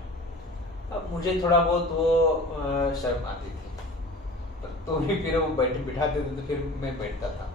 अब मुझे थोड़ा बहुत वो शर्म आती थी, तो भी फिर वो बिठाते थे, तो फिर मैं बैठता था।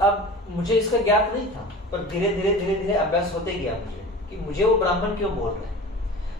अब मुझे इसका ज्ञात नहीं था, पर धीरे धीरे अभ्यास होते गया मुझे कि मुझे वो ब्राह्मण क्यों बोल रहे हैं,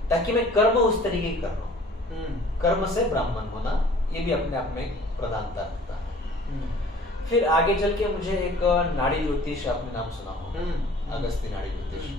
ताकि मैं कर्म उस तरीके कर रहा हूँ। कर्म से ब्राह्मण होना, ये भी अपने आप में एक प्रधानता रखता है। फिर आगे चल के मुझे एक नाड़ी ज्योतिष, आपने नाम सुना हो, अगस्ती नाड़ी ज्योतिष,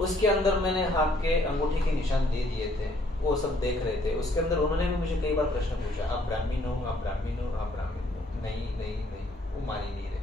उसके अंदर मैंने हाथ के अंगूठे के निशान दे दिए थे, वो सब देख रहे थे। उसके अंदर उन्होंने भी मुझे कई बार प्रश्न पूछा, आप ब्राह्मीण हो, आप ब्राह्मीण हो, आप ब्राह्मीण हो? नहीं नहीं नहीं, वो मान ही नहीं रहे।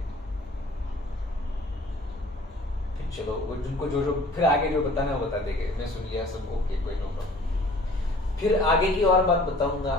फिर चलो वो जिनको जो जो फिर आगे जो बताना वो बता देंगे, मैं सुन लिया सब, ओके कोई नो प्रॉब्लम। फिर आगे की और बात बताऊंगा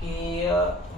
कि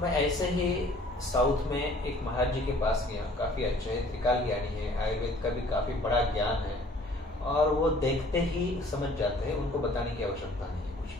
मैं ऐसे ही साउथ में एक महाराज जी के पास गया, काफी अच्छे हैं, त्रिकाल ज्ञानी है, आयुर्वेद का भी काफी बड़ा ज्ञान है, और वो देखते ही समझ जाते हैं, उनको बताने की आवश्यकता नहीं है कुछ भी।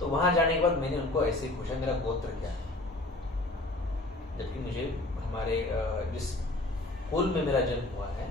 तो वहां जाने के बाद मैंने उनको ऐसे ही पूछा, मेरा गोत्र क्या है, जबकि मुझे हमारे जिस कुल में मेरा जन्म हुआ है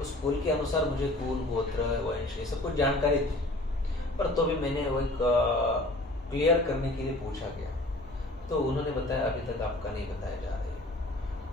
उस कुल के अनुसार मुझे कुल, गोत्र, वंश, ये सब कुछ जानकारी थी, पर तो भी मैंने वो एक क्लियर करने के लिए पूछा गया। तो उन्होंने बताया अभी तक आपका नहीं बताया जा रहा है,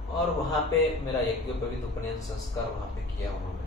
और वहाँ पे मेरा यज्ञोपवीत उपनयन संस्कार वहाँ पे किया उन्होंने।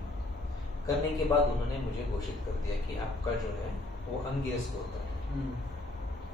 करने के बाद उन्होंने मुझे घोषित कर दिया कि आपका जो है वो अंगिरस गोत्र है,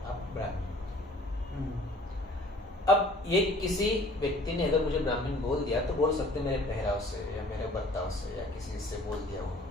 आप ब्राह्मण। अब ये किसी व्यक्ति ने अगर मुझे ब्राह्मण बोल दिया तो बोल सकते मेरे पहराव से या मेरे बर्ताव से या किसी से बोल दिया उन्होंने,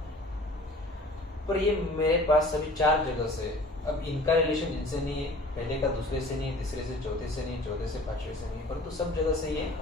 पर ये मेरे पास सभी 4 जगह से, अब इनका रिलेशन इनसे नहीं है, पहले का दूसरे से नहीं, तीसरे से चौथे से नहीं, चौथे से पांचवे से नहीं, परंतु सब जगह से ये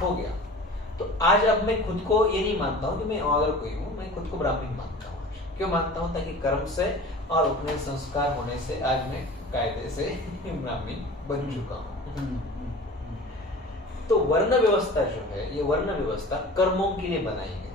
हो गया। तो आज अब मैं खुद को ये नहीं मानता हूँ कि मैं और कोई हूँ, मैं खुद को ब्राह्मण मानता हूँ। क्यों मानता हूँ? ताकि कर्म से और उपनयन संस्कार होने से आज मैं कायदे से ब्राह्मण बन चुका हूँ। तो वर्ण व्यवस्था जो है, ये वर्ण व्यवस्था कर्मों के लिए बनाई गई,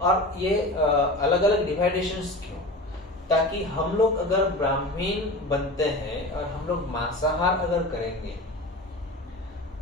और ये अलग अलग डिवाइडेशंस क्यों? ताकि हम लोग अगर ब्राह्मण बनते हैं और हम लोग मांसाहार अगर करेंगे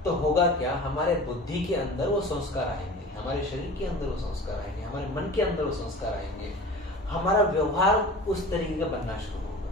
तो होगा क्या, हमारे बुद्धि के अंदर वो संस्कार आएंगे, हमारे शरीर के अंदर वो संस्कार आएंगे, हमारे मन के अंदर वो संस्कार आएंगे, हमारा व्यवहार उस तरीके का बनना शुरू होगा।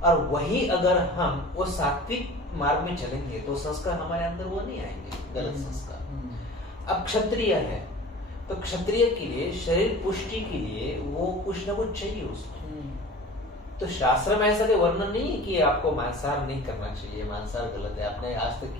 और वही अगर हम वो सात्विक मार्ग में चलेंगे तो संस्कार हमारे अंदर वो नहीं आएंगे, गलत संस्कार। अब क्षत्रिय है तो क्षत्रिय के लिए शरीर पुष्टि के लिए वो कुछ ना कुछ चाहिए उसको। तो शास्त्र में ऐसा कोई वर्णन नहीं है कि आपको मांसाहार नहीं करना चाहिए, मांसाहार गलत है। आपने आज तक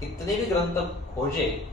कितने भी ग्रंथ खोजे,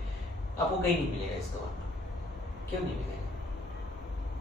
आपको कहीं नहीं मिलेगा इसका वर्णन। क्यों नहीं मिलेगा?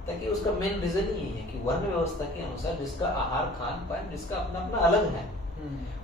ताकि उसका मेन रीजन यही है कि वर्ण व्यवस्था के अनुसार जिसका आहार खान पान जिसका अपना अपना अलग है,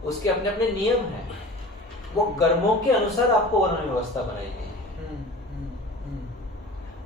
उसके अपने अपने नियम है, वो कर्मों के अनुसार आपको वर्ण व्यवस्था बनाई गई है।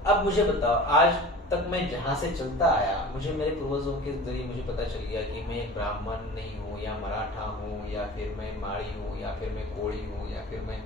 अब मुझे बताओ, आज तक मैं जहां से चलता आया, मुझे मेरे पूर्वजों के जरिए मुझे पता चल गया कि मैं एक ब्राह्मण नहीं हूँ, या मराठा हूँ, या फिर मैं माड़ी हूँ, या फिर मैं कोड़ी हूँ, या फिर मैं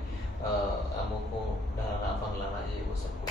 अमुक को ढलाना फंगलाना, ये वो सब कुछ।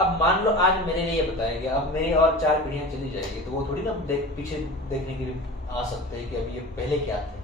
अब मान लो आज मेरे लिए बताया गया, अब मेरी और 4 पीढ़ियां चली जाएगी तो वो थोड़ी ना पीछे देखने के लिए आ सकते हैं कि अभी ये पहले क्या थे।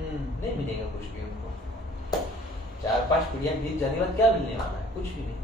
नहीं मिलेगा कुछ भी उनको। 4-5 पीढ़ियां बीत जाने के बाद क्या मिलने वाला है? कुछ भी नहीं।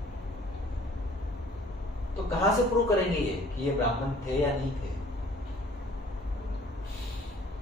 तो कहां से प्रूव करेंगे ये कि ये ब्राह्मण थे या नहीं थे?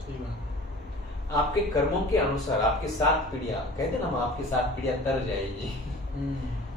सही बात। आपके कर्मों के अनुसार आपके 7 पीढ़ियां, कहते ना, आपकी 7 पीढ़ियां तर जाएगी।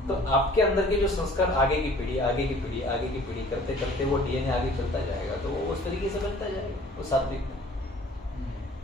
तो आपके अंदर के जो संस्कार आगे की पीढ़ी, आगे की पीढ़ी, आगे की पीढ़ी करते करते वो डीएनए आगे चलता जाएगा, तो वो उस तरीके से बनता जाएगा, वो सात्विक।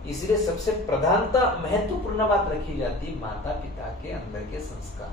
इसलिए सबसे प्रधानता महत्वपूर्ण बात रखी जाती है माता पिता के अंदर के संस्कार।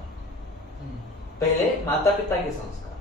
पहले माता पिता के संस्कार,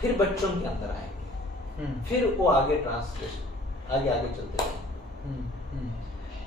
फिर बच्चों के अंदर आएंगे, फिर वो आगे ट्रांसलेशन आगे आगे चलते जाएंगे।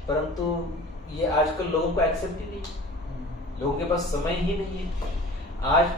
परंतु ये आजकल लोगों को एक्सेप्ट ही नहीं, लोगों के पास समय ही नहीं है। आज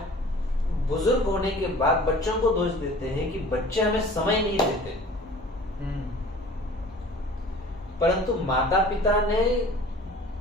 बुजुर्ग होने के बाद बच्चों को दोष देते हैं कि बच्चे हमें समय नहीं देते, परंतु माता पिता ने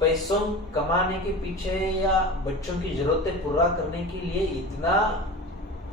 पैसों कमाने के पीछे या बच्चों की जरूरतें पूरा करने के लिए इतना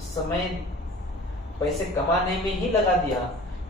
समय पैसे कमाने में ही लगा दिया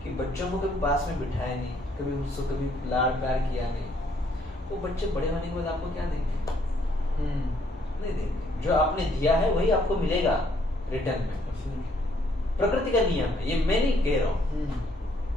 कि बच्चों को कभी पास में बिठाया नहीं, कभी उसको कभी लाड प्यार किया नहीं। वो बच्चे बड़े होने के बाद आपको क्या देंगे? नहीं देंगे। जो आपने दिया है वही आपको मिलेगा रिटर्न में। प्रकृति का नियम है, ये मैं नहीं कह रहा हूं।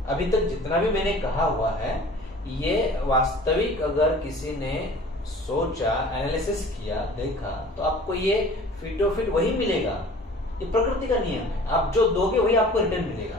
अभी तक जितना भी मैंने कहा हुआ है, ये वास्तविक अगर किसी ने सोचा, एनालिसिस किया, देखा, तो आपको ये फिटोफिट वही मिलेगा। ये प्रकृति का नियम है, आप जो दोगे वही आपको रिटर्न मिलेगा।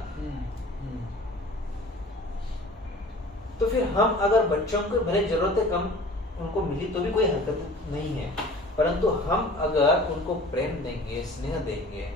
तो फिर हम अगर बच्चों को भले जरूरतें कम उनको मिली तो भी कोई हरकत नहीं है, परंतु हम अगर उनको प्रेम देंगे, स्नेह देंगे,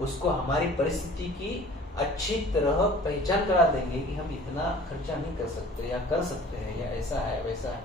उसको हमारी परिस्थिति की अच्छी तरह पहचान करा देंगे कि हम इतना खर्चा नहीं कर सकते या कर सकते हैं या ऐसा है वैसा है,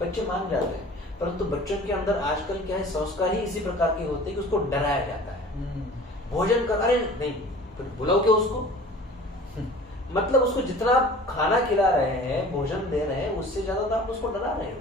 बच्चे मान जाते हैं। परंतु बच्चों के अंदर आजकल क्या है, संस्कार ही इसी प्रकार के होते हैं कि उसको डराया जाता है। भोजन कर, अरे नहीं, फिर बुलाओ क्या उसको, मतलब उसको जितना आप खाना खिला रहे हैं, भोजन दे रहे हैं, उससे ज्यादा तो आप उसको डरा रहे हो।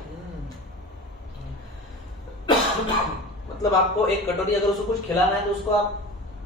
मतलब आपको एक कटोरी अगर उसको कुछ खिलाना है तो उसको आप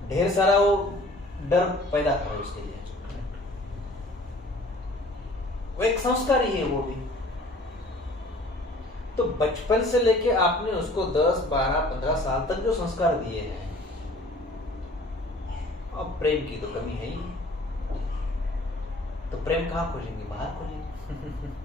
ढेर सारा वो डर पैदा कर रहे हो उसके लिए। वो एक संस्कार ही है वो भी। तो बचपन से लेके आपने उसको 10, 12, 15 साल तक जो संस्कार दिए हैं, अब प्रेम की तो कमी है ही, तो प्रेम कहाँ खोजेंगे, बाहर खोजेंगे।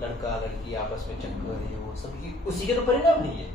लड़का लड़की आपस में चक्कर है, वो सब उसी के तो परिणाम नहीं है।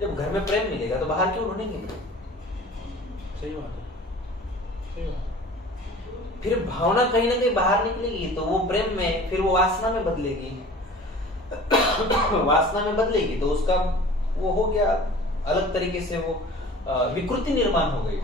जब घर में प्रेम मिलेगा तो बाहर क्यों ढूंढेंगे प्रेम? सही बात है, सही बात। फिर भावना कहीं ना कहीं बाहर निकलेगी तो वो प्रेम में, फिर वो वासना में बदलेगी। वासना में बदलेगी तो उसका वो हो गया अलग तरीके से, वो विकृति निर्माण हो गई।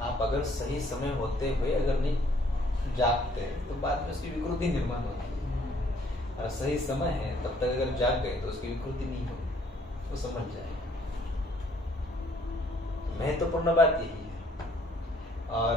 आप अगर सही समय होते हुए अगर नहीं जागते तो बाद में उसकी विकृति निर्माण होती है, और सही समय है तब तक अगर जाग गए तो उसकी विकृति नहीं होगी, वो समझ जाएगा। महत्वपूर्ण बात यही है। और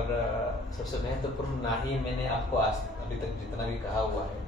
सबसे महत्वपूर्ण ना ही मैंने आपको आज अभी तक जितना भी कहा हुआ है,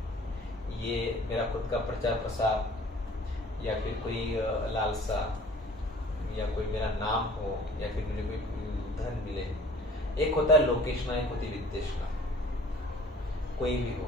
ये मेरा खुद का प्रचार प्रसार या फिर कोई लालसा या कोई मेरा नाम हो या फिर मुझे कोई धन मिले। एक होता है लोकेशना, एक होती वित्तेषणा। कोई भी हो,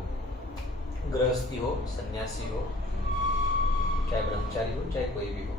गृहस्थी हो, सन्यासी हो, चाहे ब्रह्मचारी हो, चाहे कोई भी हो,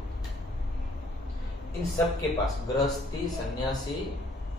इन सब के पास, गृहस्थी, सन्यासी,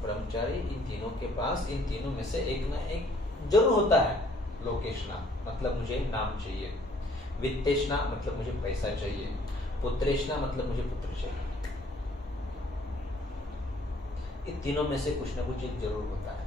ब्रह्मचारी, इन तीनों के पास, इन तीनों में से एक ना एक जरूर होता है लोकेशना, मतलब मुझे नाम चाहिए। वित्तेषणा मतलब मुझे पैसा चाहिए। पुत्रेषणा मतलब मुझे पुत्र चाहिए। इन तीनों में से कुछ ना कुछ एक जरूर होता है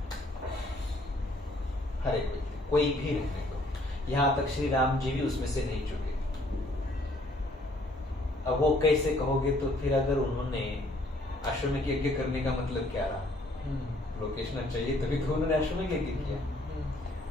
हर एक व्यक्ति, कोई भी रहने को। यहां तक श्री राम जी भी उसमें से नहीं चुके। अब वो कैसे कहोगे, तो फिर अगर उन्होंने आश्रमिक यज्ञ करने का मतलब क्या रहा? लोकेशना चाहिए तभी तो उन्होंने आश्रमिक यज्ञ किया।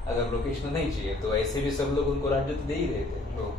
अगर लोकेशना नहीं चाहिए तो ऐसे भी सब लोग उनको राज्य तो दे ही रहे थे। लोग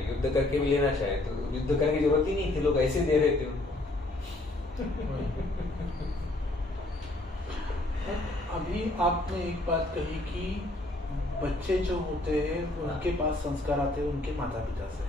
युद्ध करके भी लेना चाहे तो युद्ध करने की जरूरत ही नहीं थी, लोग ऐसे दे रहे थे उनको। अभी आपने एक बात कही कि बच्चे जो होते हैं उनके पास संस्कार आते हैं उनके माता पिता से।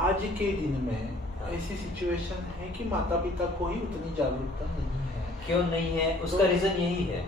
आज के दिन में ऐसी सिचुएशन है कि माता पिता को ही उतनी जागरूकता नहीं है। क्यों नहीं है? उसका रीजन यही है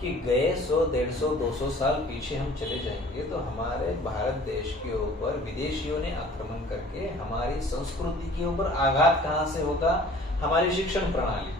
कि गए 100, 150, 200 साल पीछे हम चले जाएंगे तो हमारे भारत देश के ऊपर विदेशियों ने आक्रमण करके हमारी संस्कृति के ऊपर आघात कहाँ से होगा? हमारी शिक्षण प्रणाली,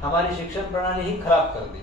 हमारी शिक्षण प्रणाली ही खराब कर दी।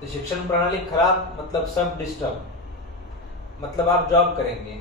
तो शिक्षण प्रणाली खराब मतलब सब डिस्टर्ब, मतलब आप जॉब करेंगे,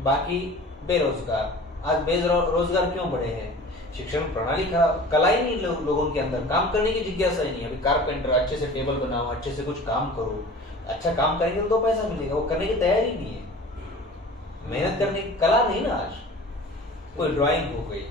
बाकी बेरोजगार। आज बेरोजगार क्यों बढ़े हैं? शिक्षण प्रणाली खराब, कला ही नहीं लोगों के अंदर, काम करने की जिज्ञासा ही नहीं। अभी कारपेंटर, अच्छे से टेबल बनाओ, अच्छे से कुछ काम करो, अच्छा काम करेंगे तो 2 पैसा मिलेगा, वो करने की तैयारी नहीं है। मेहनत करने की कला नहीं ना। आज कोई ड्राइंग हो गई,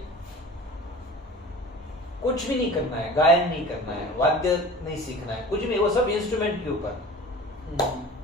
कुछ भी नहीं करना है, गायन नहीं करना है, वाद्य नहीं सीखना है, कुछ भी, वो सब इंस्ट्रूमेंट के ऊपर।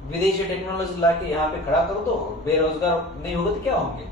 विदेशी टेक्नोलॉजी लाके यहाँ पे खड़ा कर दो, बेरोजगार नहीं होगा तो क्या होंगे?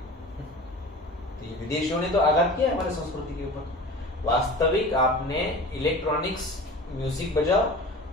तो ये विदेशियों ने तो आघात किया हमारे संस्कृति के ऊपर। वास्तविक आपने इलेक्ट्रॉनिक्स म्यूजिक बजाओ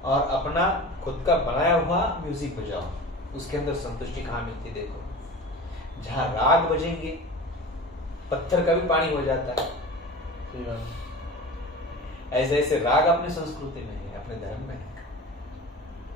और अपना खुद का बनाया हुआ म्यूजिक बजाओ, उसके अंदर संतुष्टि कहाँ मिलती? देखो, जहाँ राग बजेंगे पत्थर का भी पानी हो जाता है। ऐसे ऐसे राग अपने संस्कृति में है, अपने धर्म में है,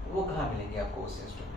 वो कहाँ मिलेंगे आपको उस इंस्ट्रूमेंट?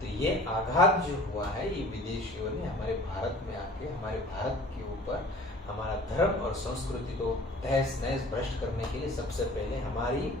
तो ये आघात जो हुआ है, ये विदेशियों ने हमारे भारत में आके हमारे भारत के ऊपर हमारा धर्म और संस्कृति को तहस नहस भ्रष्ट करने के लिए सबसे पहले हमारी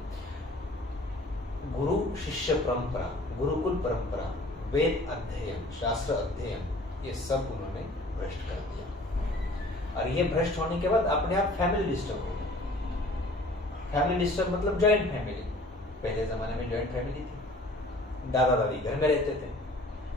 गुरु शिष्य परंपरा, गुरुकुल परंपरा, वेद अध्ययन, शास्त्र अध्ययन, ये सब उन्होंने भ्रष्ट कर दिया। और ये भ्रष्ट होने के बाद अपने आप फैमिली डिस्टर्ब हो गई। फैमिली डिस्टर्ब मतलब जॉइंट फैमिली। पहले जमाने में जॉइंट फैमिली थी, दादा दादी घर में रहते थे,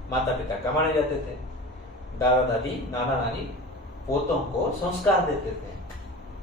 माता पिता कमाने जाते थे, दादा दादी नाना नानी पोतों को संस्कार देते थे,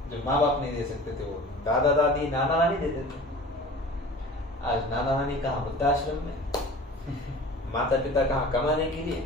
जो माँ बाप नहीं दे सकते थे वो दादा दादी नाना नानी देते थे। आज नाना नानी कहाँ वृद्धाश्रम में, माता पिता कहाँ कमाने के लिए,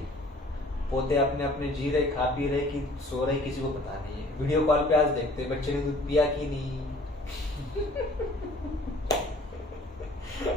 पोते अपने अपने जी रहे, खा पी रहे कि सो रहे किसी को पता नहीं है। वीडियो कॉल पे आज देखते बच्चे ने दूध पिया कि नहीं।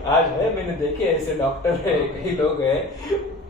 आज है, मैंने देखे ऐसे डॉक्टर है, कई लोग हैं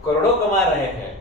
करोड़ों कमा रहे हैं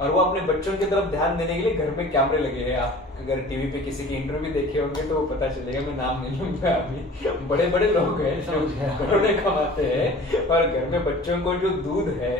और वो अपने बच्चों की तरफ ध्यान देने के लिए घर में कैमरे लगे हैं। आप अगर टीवी पे किसी की इंटरव्यू देखे होंगे तो वो पता चलेगा, मैं नाम नहीं लूंगा अभी। बड़े बड़े लोग हैं जो करोड़ों कमाते हैं और घर में बच्चों को जो दूध है,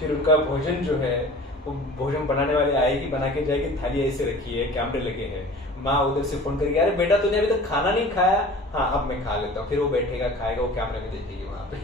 फिर उनका भोजन जो है, वो भोजन बनाने वाले आएगी, बना के जाएगी, थाली ऐसे रखी है, कैमरे लगे हैं, माँ उधर से फोन करके अरे बेटा तूने अभी तक खाना नहीं खाया, हाँ अब मैं खा लेता हूँ, फिर वो बैठेगा खाएगा, वो कैमरे में देखेगी वहां पे।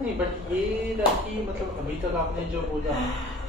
नहीं बट ये रखी मतलब अभी तक आपने जो बोला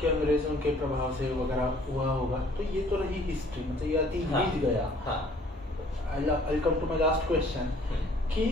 कि अंग्रेजों के प्रभाव से वगैरह हुआ होगा, तो ये तो रही हिस्ट्री, मतलब ये आती बीत गया। हाँ I'll come to my last question कि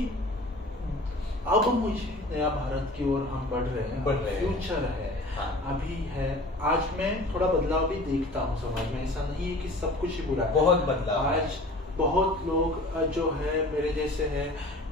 अब मुझे नया भारत की ओर हम बढ़ रहे हैं, फ्यूचर है, अभी है, आज मैं थोड़ा बदलाव भी देखता हूँ समाज में। ऐसा नहीं है कि सब कुछ ही बुरा है, बहुत बदलाव। आज बहुत लोग जो है मेरे जैसे है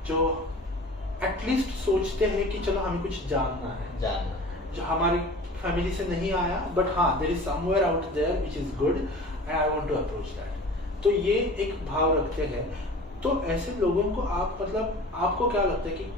जो एटलीस्ट सोचते हैं कि चलो हमें कुछ जानना है, जो हमारी फैमिली से नहीं आया, बट हाँ there is somewhere out there which is good and I want to approach that. तो ये एक भाव रखते हैं। तो ऐसे लोगों को आप मतलब आपको क्या लगता है कि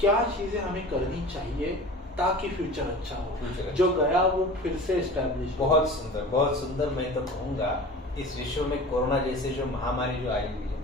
क्या चीजें हमें करनी चाहिए ताकि फ्यूचर अच्छा हो, जो गया वो फिर से एस्टैब्लिश। बहुत सुंदर, बहुत सुंदर। मैं तो कहूँगा इस विश्व में कोरोना जैसे जो महामारी जो आई हुई है,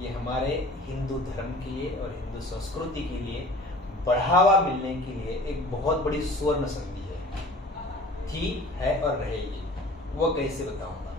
ये हमारे हिंदू धर्म के लिए और हिंदू संस्कृति के लिए बढ़ावा मिलने के लिए एक बहुत बड़ी सुवर्ण संधि थी, है और रहेगी। वो कैसे बताऊंगा।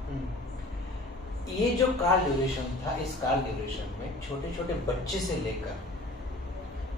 ये जो काल ड्यूरेशन था, इस काल ड्यूरेशन में छोटे छोटे बच्चे से लेकर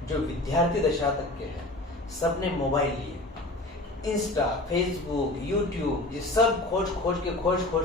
जो विद्यार्थी दशा तक के हैं, सबने मोबाइल लिए, इंस्टा, फेसबुक, यूट्यूब, ये सब खोज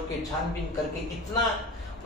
के छानबीन करके इतना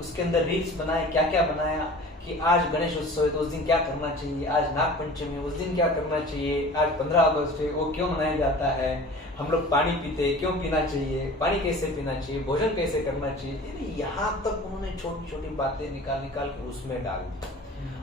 उसके अंदर रील्स बनाए, क्या क्या बनाया कि आज गणेश उत्सव है तो उस दिन क्या करना चाहिए, आज नाग पंचमी है उस दिन क्या करना चाहिए, आज 15 अगस्त है वो क्यों मनाया जाता है, हम लोग पानी पीते क्यों पीना चाहिए, पानी कैसे पीना चाहिए, भोजन कैसे करना चाहिए। यहाँ तक उन्होंने छोटी छोटी बातें निकाल के उसमें डाल दी।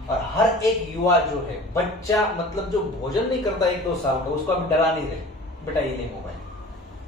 और हर एक युवा जो है, बच्चा मतलब जो भोजन नहीं करता 1-2 साल का, उसको अब डरा नहीं रहे, बेटा ये ले मोबाइल,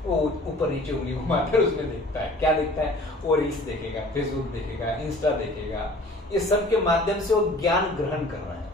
वो ऊपर नीचे उंगली घुमाकर उसमें देखता है, क्या देखता है, वो रील्स देखेगा, फेसबुक देखेगा, इंस्टा देखेगा, इस सब के माध्यम से वो ज्ञान ग्रहण कर रहा है।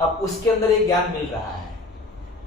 अब उसके अंदर एक ज्ञान मिल रहा है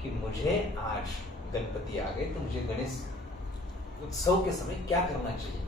कि मुझे आज गणपति आ गए तो मुझे गणेश उत्सव के समय क्या करना चाहिए,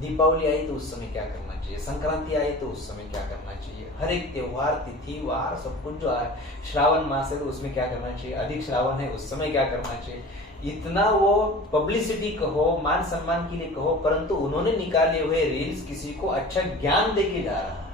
दीपावली आई तो उस समय क्या करना चाहिए, संक्रांति आई तो उस समय क्या करना चाहिए, हर एक त्योहार, तिथि, वार, सब कुछ जो है, श्रावण मास है तो उसमें क्या करना चाहिए, अधिक श्रावण है उस समय क्या करना चाहिए। इतना वो पब्लिसिटी कहो, मान सम्मान के लिए कहो, परंतु उन्होंने निकाले हुए रील्स किसी को अच्छा ज्ञान देके जा रहा है।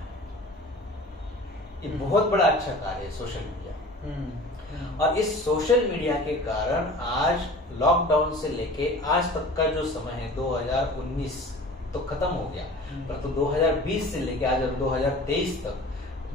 ये बहुत बड़ा अच्छा कार्य है सोशल मीडिया। और इस सोशल मीडिया के कारण आज लॉकडाउन से लेके आज तक का जो समय है, 2019 तो खत्म हो गया, परंतु 2020 से लेके आज 2023 तक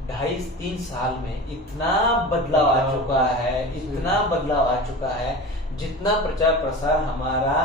2.5-3 साल में इतना बदलाव आ चुका है, इतना बदलाव आ चुका है, जितना प्रचार प्रसार हमारा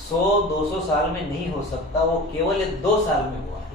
100-200 साल में नहीं हो सकता, वो केवल 2 साल में हुआ है।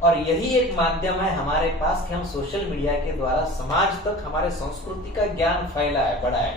और यही एक माध्यम है हमारे पास कि हम सोशल मीडिया के द्वारा समाज तक हमारे संस्कृति का ज्ञान फैला है, बढ़ा है।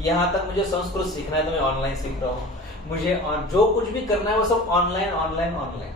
यहाँ तक मुझे संस्कृत सीखना है तो मैं ऑनलाइन सीख रहा हूँ, मुझे जो कुछ भी करना है वो सब ऑनलाइन।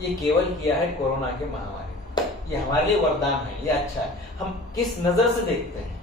ये केवल किया है कोरोना के महामारी। ये हमारे लिए वरदान है, ये अच्छा है। हम किस नजर से देखते हैं।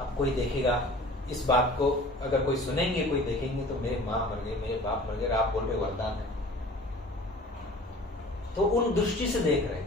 अब कोई देखेगा इस बात को, अगर कोई सुनेंगे, कोई देखेंगे तो मेरे माँ मर गए, मेरे बाप मर गए, आप बोल रहे वरदान है, तो उन दृष्टि से देख रहे,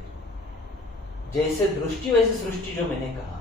जैसे दृष्टि वैसे सृष्टि, जो मैंने कहा।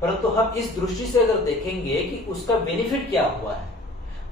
परंतु हम इस दृष्टि से अगर देखेंगे कि उसका बेनिफिट क्या हुआ है,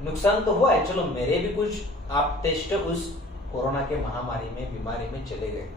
नुकसान तो हुआ है, चलो मेरे भी कुछ आप टेस्ट उस कोरोना के महामारी में, बीमारी में चले गए,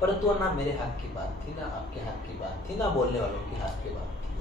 परंतु ना मेरे हाथ की बात थी, ना आपके हाथ की बात थी, ना बोलने वालों के हाथ की बात थी।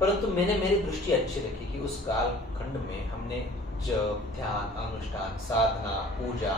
परंतु मैंने मेरी दृष्टि अच्छी रखी कि उस काल खंड में हमने जप, ध्यान, अनुष्ठान, साधना, पूजा,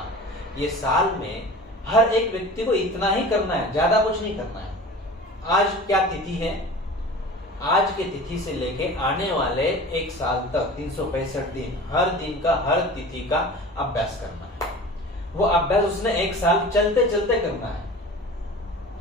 ये साल में हर एक व्यक्ति को इतना ही करना है, ज्यादा कुछ नहीं करना है। आज क्या तिथि है, आज के तिथि से लेके आने वाले 1 साल तक 365 दिन, हर दिन का हर तिथि का अभ्यास करना है। वो अभ्यास उसने 1 साल चलते चलते करना है।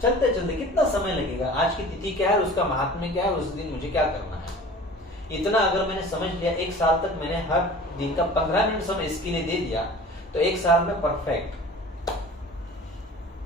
चलते चलते कितना समय लगेगा, आज की तिथि क्या है, उसका महात्म्य क्या है, उस दिन मुझे क्या करना है, इतना अगर मैंने समझ लिया, 1 साल तक मैंने हर दिन का 15 मिनट समय इसके लिए दे दिया, तो 1 साल में परफेक्ट।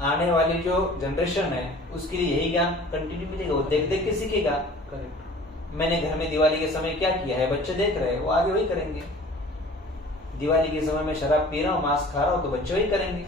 आने वाली जो जनरेशन है उसके लिए यही ज्ञान कंटिन्यू मिलेगा, वो देख देख के सीखेगा। करेक्ट। मैंने घर में दिवाली के समय क्या किया है, बच्चे देख रहे हैं, वो आगे वही करेंगे। दिवाली के समय में शराब पी रहा हूँ, मांस खा रहा हूँ, तो बच्चे वही करेंगे।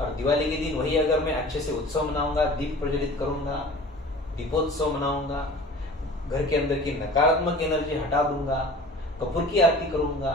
और दिवाली के दिन वही अगर मैं अच्छे से उत्सव मनाऊंगा, दीप प्रज्वलित करूंगा, दीपोत्सव मनाऊंगा, घर के अंदर की नकारात्मक एनर्जी हटा दूंगा, कपूर की आरती करूंगा,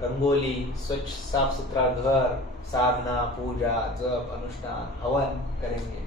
रंगोली, स्वच्छ साफ सुथरा घर, साधना, पूजा, जप, अनुष्ठान, हवन करेंगे,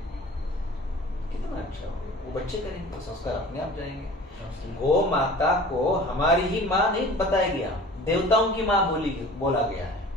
कितना अच्छा होगा। वो बच्चे करेंगे, वो संस्कार अपने आप जाएंगे। गौ माता को हमारी ही माँ नहीं बताया गया, देवताओं की माँ बोला गया है।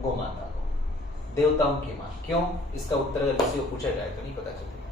गौ माता को देवताओं की माँ क्यों, इसका उत्तर अगर किसी को पूछा जाए तो नहीं पता चलेगा,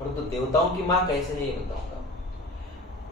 परंतु देवताओं की माँ कैसे है ये बताऊंगा।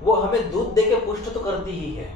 वो हमें दूध देके पुष्ट तो करती ही है,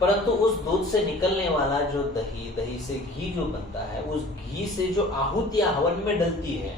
परंतु उस दूध से निकलने वाला जो दही, दही से घी जो बनता है, उस घी से जो आहुतियां हवन में डलती है,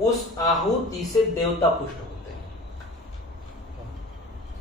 उस आहुति से देवता पुष्ट होते हैं।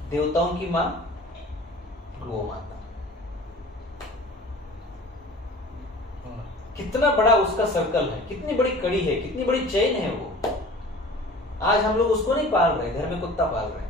देवताओं की मां गौ माता, कितना बड़ा उसका सर्कल है, कितनी बड़ी कड़ी है, कितनी बड़ी चेन है वो। आज हम लोग उसको नहीं पाल रहे, घर में कुत्ता पाल रहे हैं।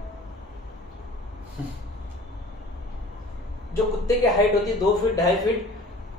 जो कुत्ते की हाइट होती है 2 फीट 2.5 फीट,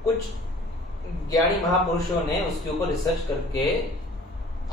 कुछ ज्ञानी महापुरुषों ने उसके ऊपर रिसर्च करके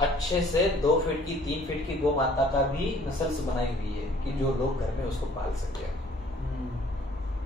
अच्छे से 2 फीट की 3 फीट की गौ माता का भी नस्ल बनाई हुई है कि जो लोग घर में उसको पाल सके।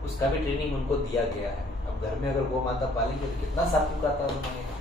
उसका भी ट्रेनिंग उनको दिया गया है। अब घर में अगर गौ माता पालेंगे तो कितना सात्विक वातावरण बनेगा।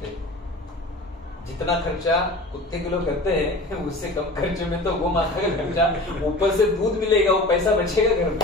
देखो, जितना खर्चा कुत्ते के लोग करते हैं उससे कम खर्चे में तो गौ माता का खर्चा, ऊपर से दूध मिलेगा, वो पैसा बचेगा घर में।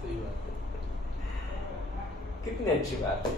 सही बात है, कितनी अच्छी बात है।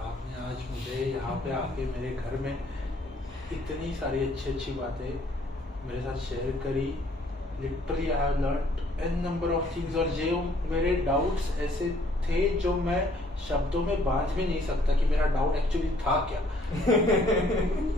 आपने आज मुझे यहाँ पे आके मेरे घर में इतनी सारी अच्छी अच्छी बातें मेरे साथ शेयर करी। Literally I have learned an number of things, और जो मेरे डाउट्स ऐसे थे जो मैं शब्दों में बांध भी नहीं सकता कि मेरा डाउट एक्चुअली था क्या।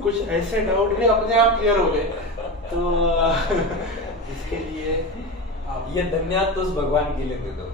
कुछ ऐसे डाउट भी अपने आप क्लियर हो गए। तो इसके लिए आप ये धन्यवाद तो उस भगवान के लिए दे दो,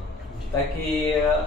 ताकि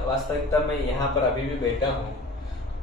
वास्तविकता में यहाँ पर अभी भी बैठा हूँ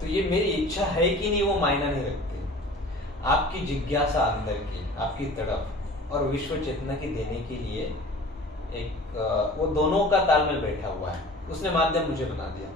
तो ये मेरी इच्छा है कि नहीं वो मायना नहीं रखती। आपकी जिज्ञासा अंदर की, आपकी तड़प और विश्व चेतना की देने के लिए एक वो दोनों का तालमेल बैठा हुआ है। उसने माध्यम मुझे बना दिया।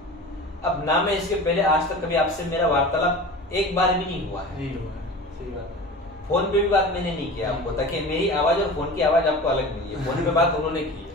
अब ना मैं इसके पहले आज तक कभी आपसे मेरा वार्तालाप एक बार भी नहीं हुआ है। नहीं हुआ है, सही बात है। फोन पे भी बात मैंने नहीं किया आपको, ताकि मेरी आवाज और फोन की आवाज आपको अलग मिली है। फोन पे बात उन्होंने की है।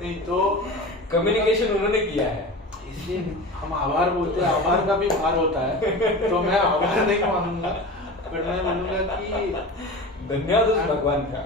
नहीं तो कम्युनिकेशन उन्होंने किया है, इसलिए हम आभार बोलते हैं। आभार का भी भार होता है, तो मैं आभार नहीं मानूंगा, बट मैं बोलूंगा कि धन्यवाद उस भगवान का,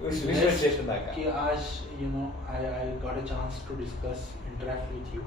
उस विश्व चेतना का कि आज I got a chance to discuss, interact with you,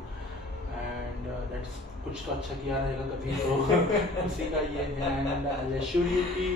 and that's कुछ तो अच्छा किया रहेगा कभी तो उसी का ये है। एंड आई एश्योर यू कि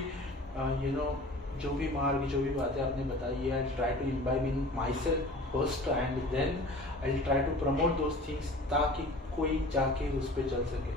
जो भी मार्ग, जो भी बातें आपने बताई है, I try to imbibe in myself first and then I try to promote those things, ताकि कोई जाके उस पर चल सके।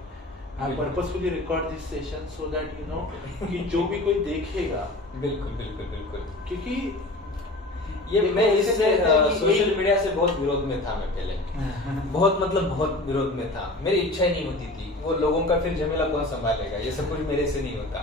I purposefully record this session so that कि जो भी कोई देखेगा, बिल्कुल बिल्कुल बिल्कुल, क्योंकि ये मैं इससे सोशल मीडिया से बहुत विरोध में था। मैं पहले बहुत बहुत विरोध में था। मेरी इच्छा ही नहीं होती थी। वो लोगों का फिर झमेला कौन संभालेगा, ये सब कुछ मेरे से नहीं होता।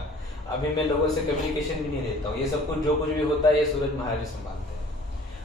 अभी मैं लोगों से कम्युनिकेशन भी नहीं देता हूँ। ये सब कुछ जो कुछ भी होता है ये सूरज महाराज संभालते हैं,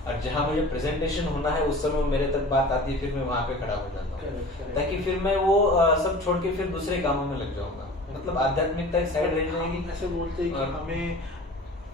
और जहाँ मुझे प्रेजेंटेशन होना है उस समय मेरे तक बात आती है, फिर मैं वहाँ पे खड़ा हो जाता हूँ, ताकि फिर मैं वो सब छोड़ के फिर दूसरे कामों में लग जाऊंगा। मतलब आध्यात्मिकता एक साइड रह जाएगी। ऐसे बोलते हैं कि हमें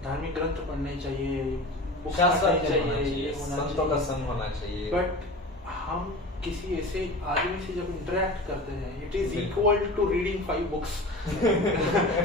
धार्मिक ग्रंथ पढ़ने चाहिए, शास्त्र चाहिए, संतों का संग होना चाहिए, बट हम किसी ऐसे आदमी से जब इंटरेक्ट करते हैं, इट इज बिल्कुल। Equal to reading 5 books,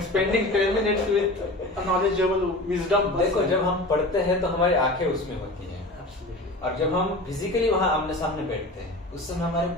spending 10 minutes with a knowledgeable wisdom. देखो जब हम पढ़ते हैं तो हमारी आंखें उसमें होती हैं, एब्सोल्युटली, और जब हम फिजिकली वहां आमने सामने बैठते हैं उस समय हमारे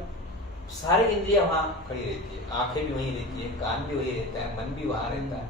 सारी इंद्रियां वहां खड़ी रहती है, आंखें भी वहीं रहती है, कान भी वहीं रहता है, मन भी वहां रहता है,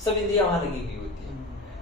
सब इंद्रियां वहां लगी हुई होती है।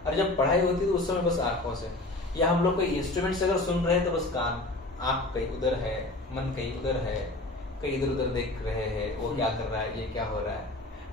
और जब पढ़ाई होती है तो उस समय बस आंखों से, या हम लोग कोई इंस्ट्रूमेंट से अगर सुन रहे हैं तो बस कान, आंख कहीं उधर है, मन कहीं उधर है, कहीं इधर उधर देख रहे हैं वो क्या कर रहा है, ये क्या हो रहा है।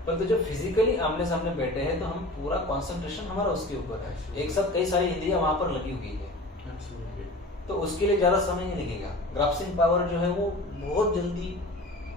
पर तो जब फिजिकली आमने सामने बैठे हैं तो हम पूरा कंसंट्रेशन हमारा उसके ऊपर है, एक साथ कई सारी इंद्रियां वहां पर लगी हुई है, एब्सोल्युटली। तो उसके लिए ज्यादा समय नहीं लगेगा। ग्रास्पिंग पावर जो है वो बहुत जल्दी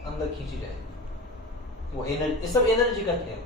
अंदर खींची जाएगी, वो एनर्जी, ये सब एनर्जी का खेल है।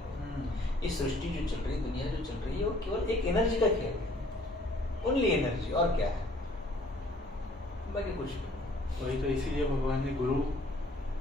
ये सृष्टि जो चल रही है, दुनिया जो चल रही है, वो केवल एक एनर्जी का खेल है, ओनली एनर्जी, और क्या है, बाकी कुछ नहीं। वही तो इसीलिए भगवान ने गुरु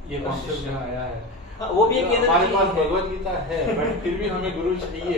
ये कॉन्सेप्ट जहाँ आया है। हाँ, वो भी एक हमारे एनर्जी पास है। भगवत गीता है, बट फिर भी हमें गुरु चाहिए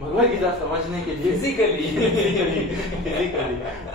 भगवत गीता समझने के लिए, physically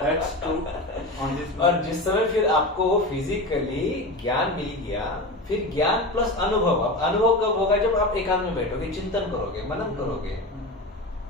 that's true on this. और जिस समय फिर आपको फिजिकली ज्ञान मिल गया, फिर ज्ञान प्लस अनुभव। अब अनुभव कब होगा, जब आप एकांत में बैठोगे, चिंतन करोगे, मनन करोगे,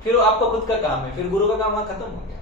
फिर वो आपका खुद का काम है, फिर गुरु का काम वहां खत्म हो गया।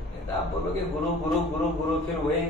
नहीं तो आप बोलोगे गुरु गुरु गुरु गुरु, फिर वही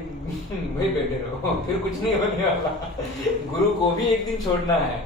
वही बैठे रहो, फिर कुछ नहीं होने वाला। गुरु को भी एक दिन छोड़ना है।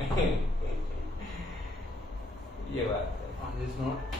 ये बात है। On this note,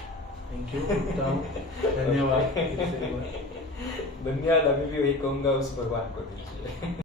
thank you, उत्तम, धन्यवाद। धन्यवाद। अभी भी वही कहूंगा, उस भगवान को दीजिए।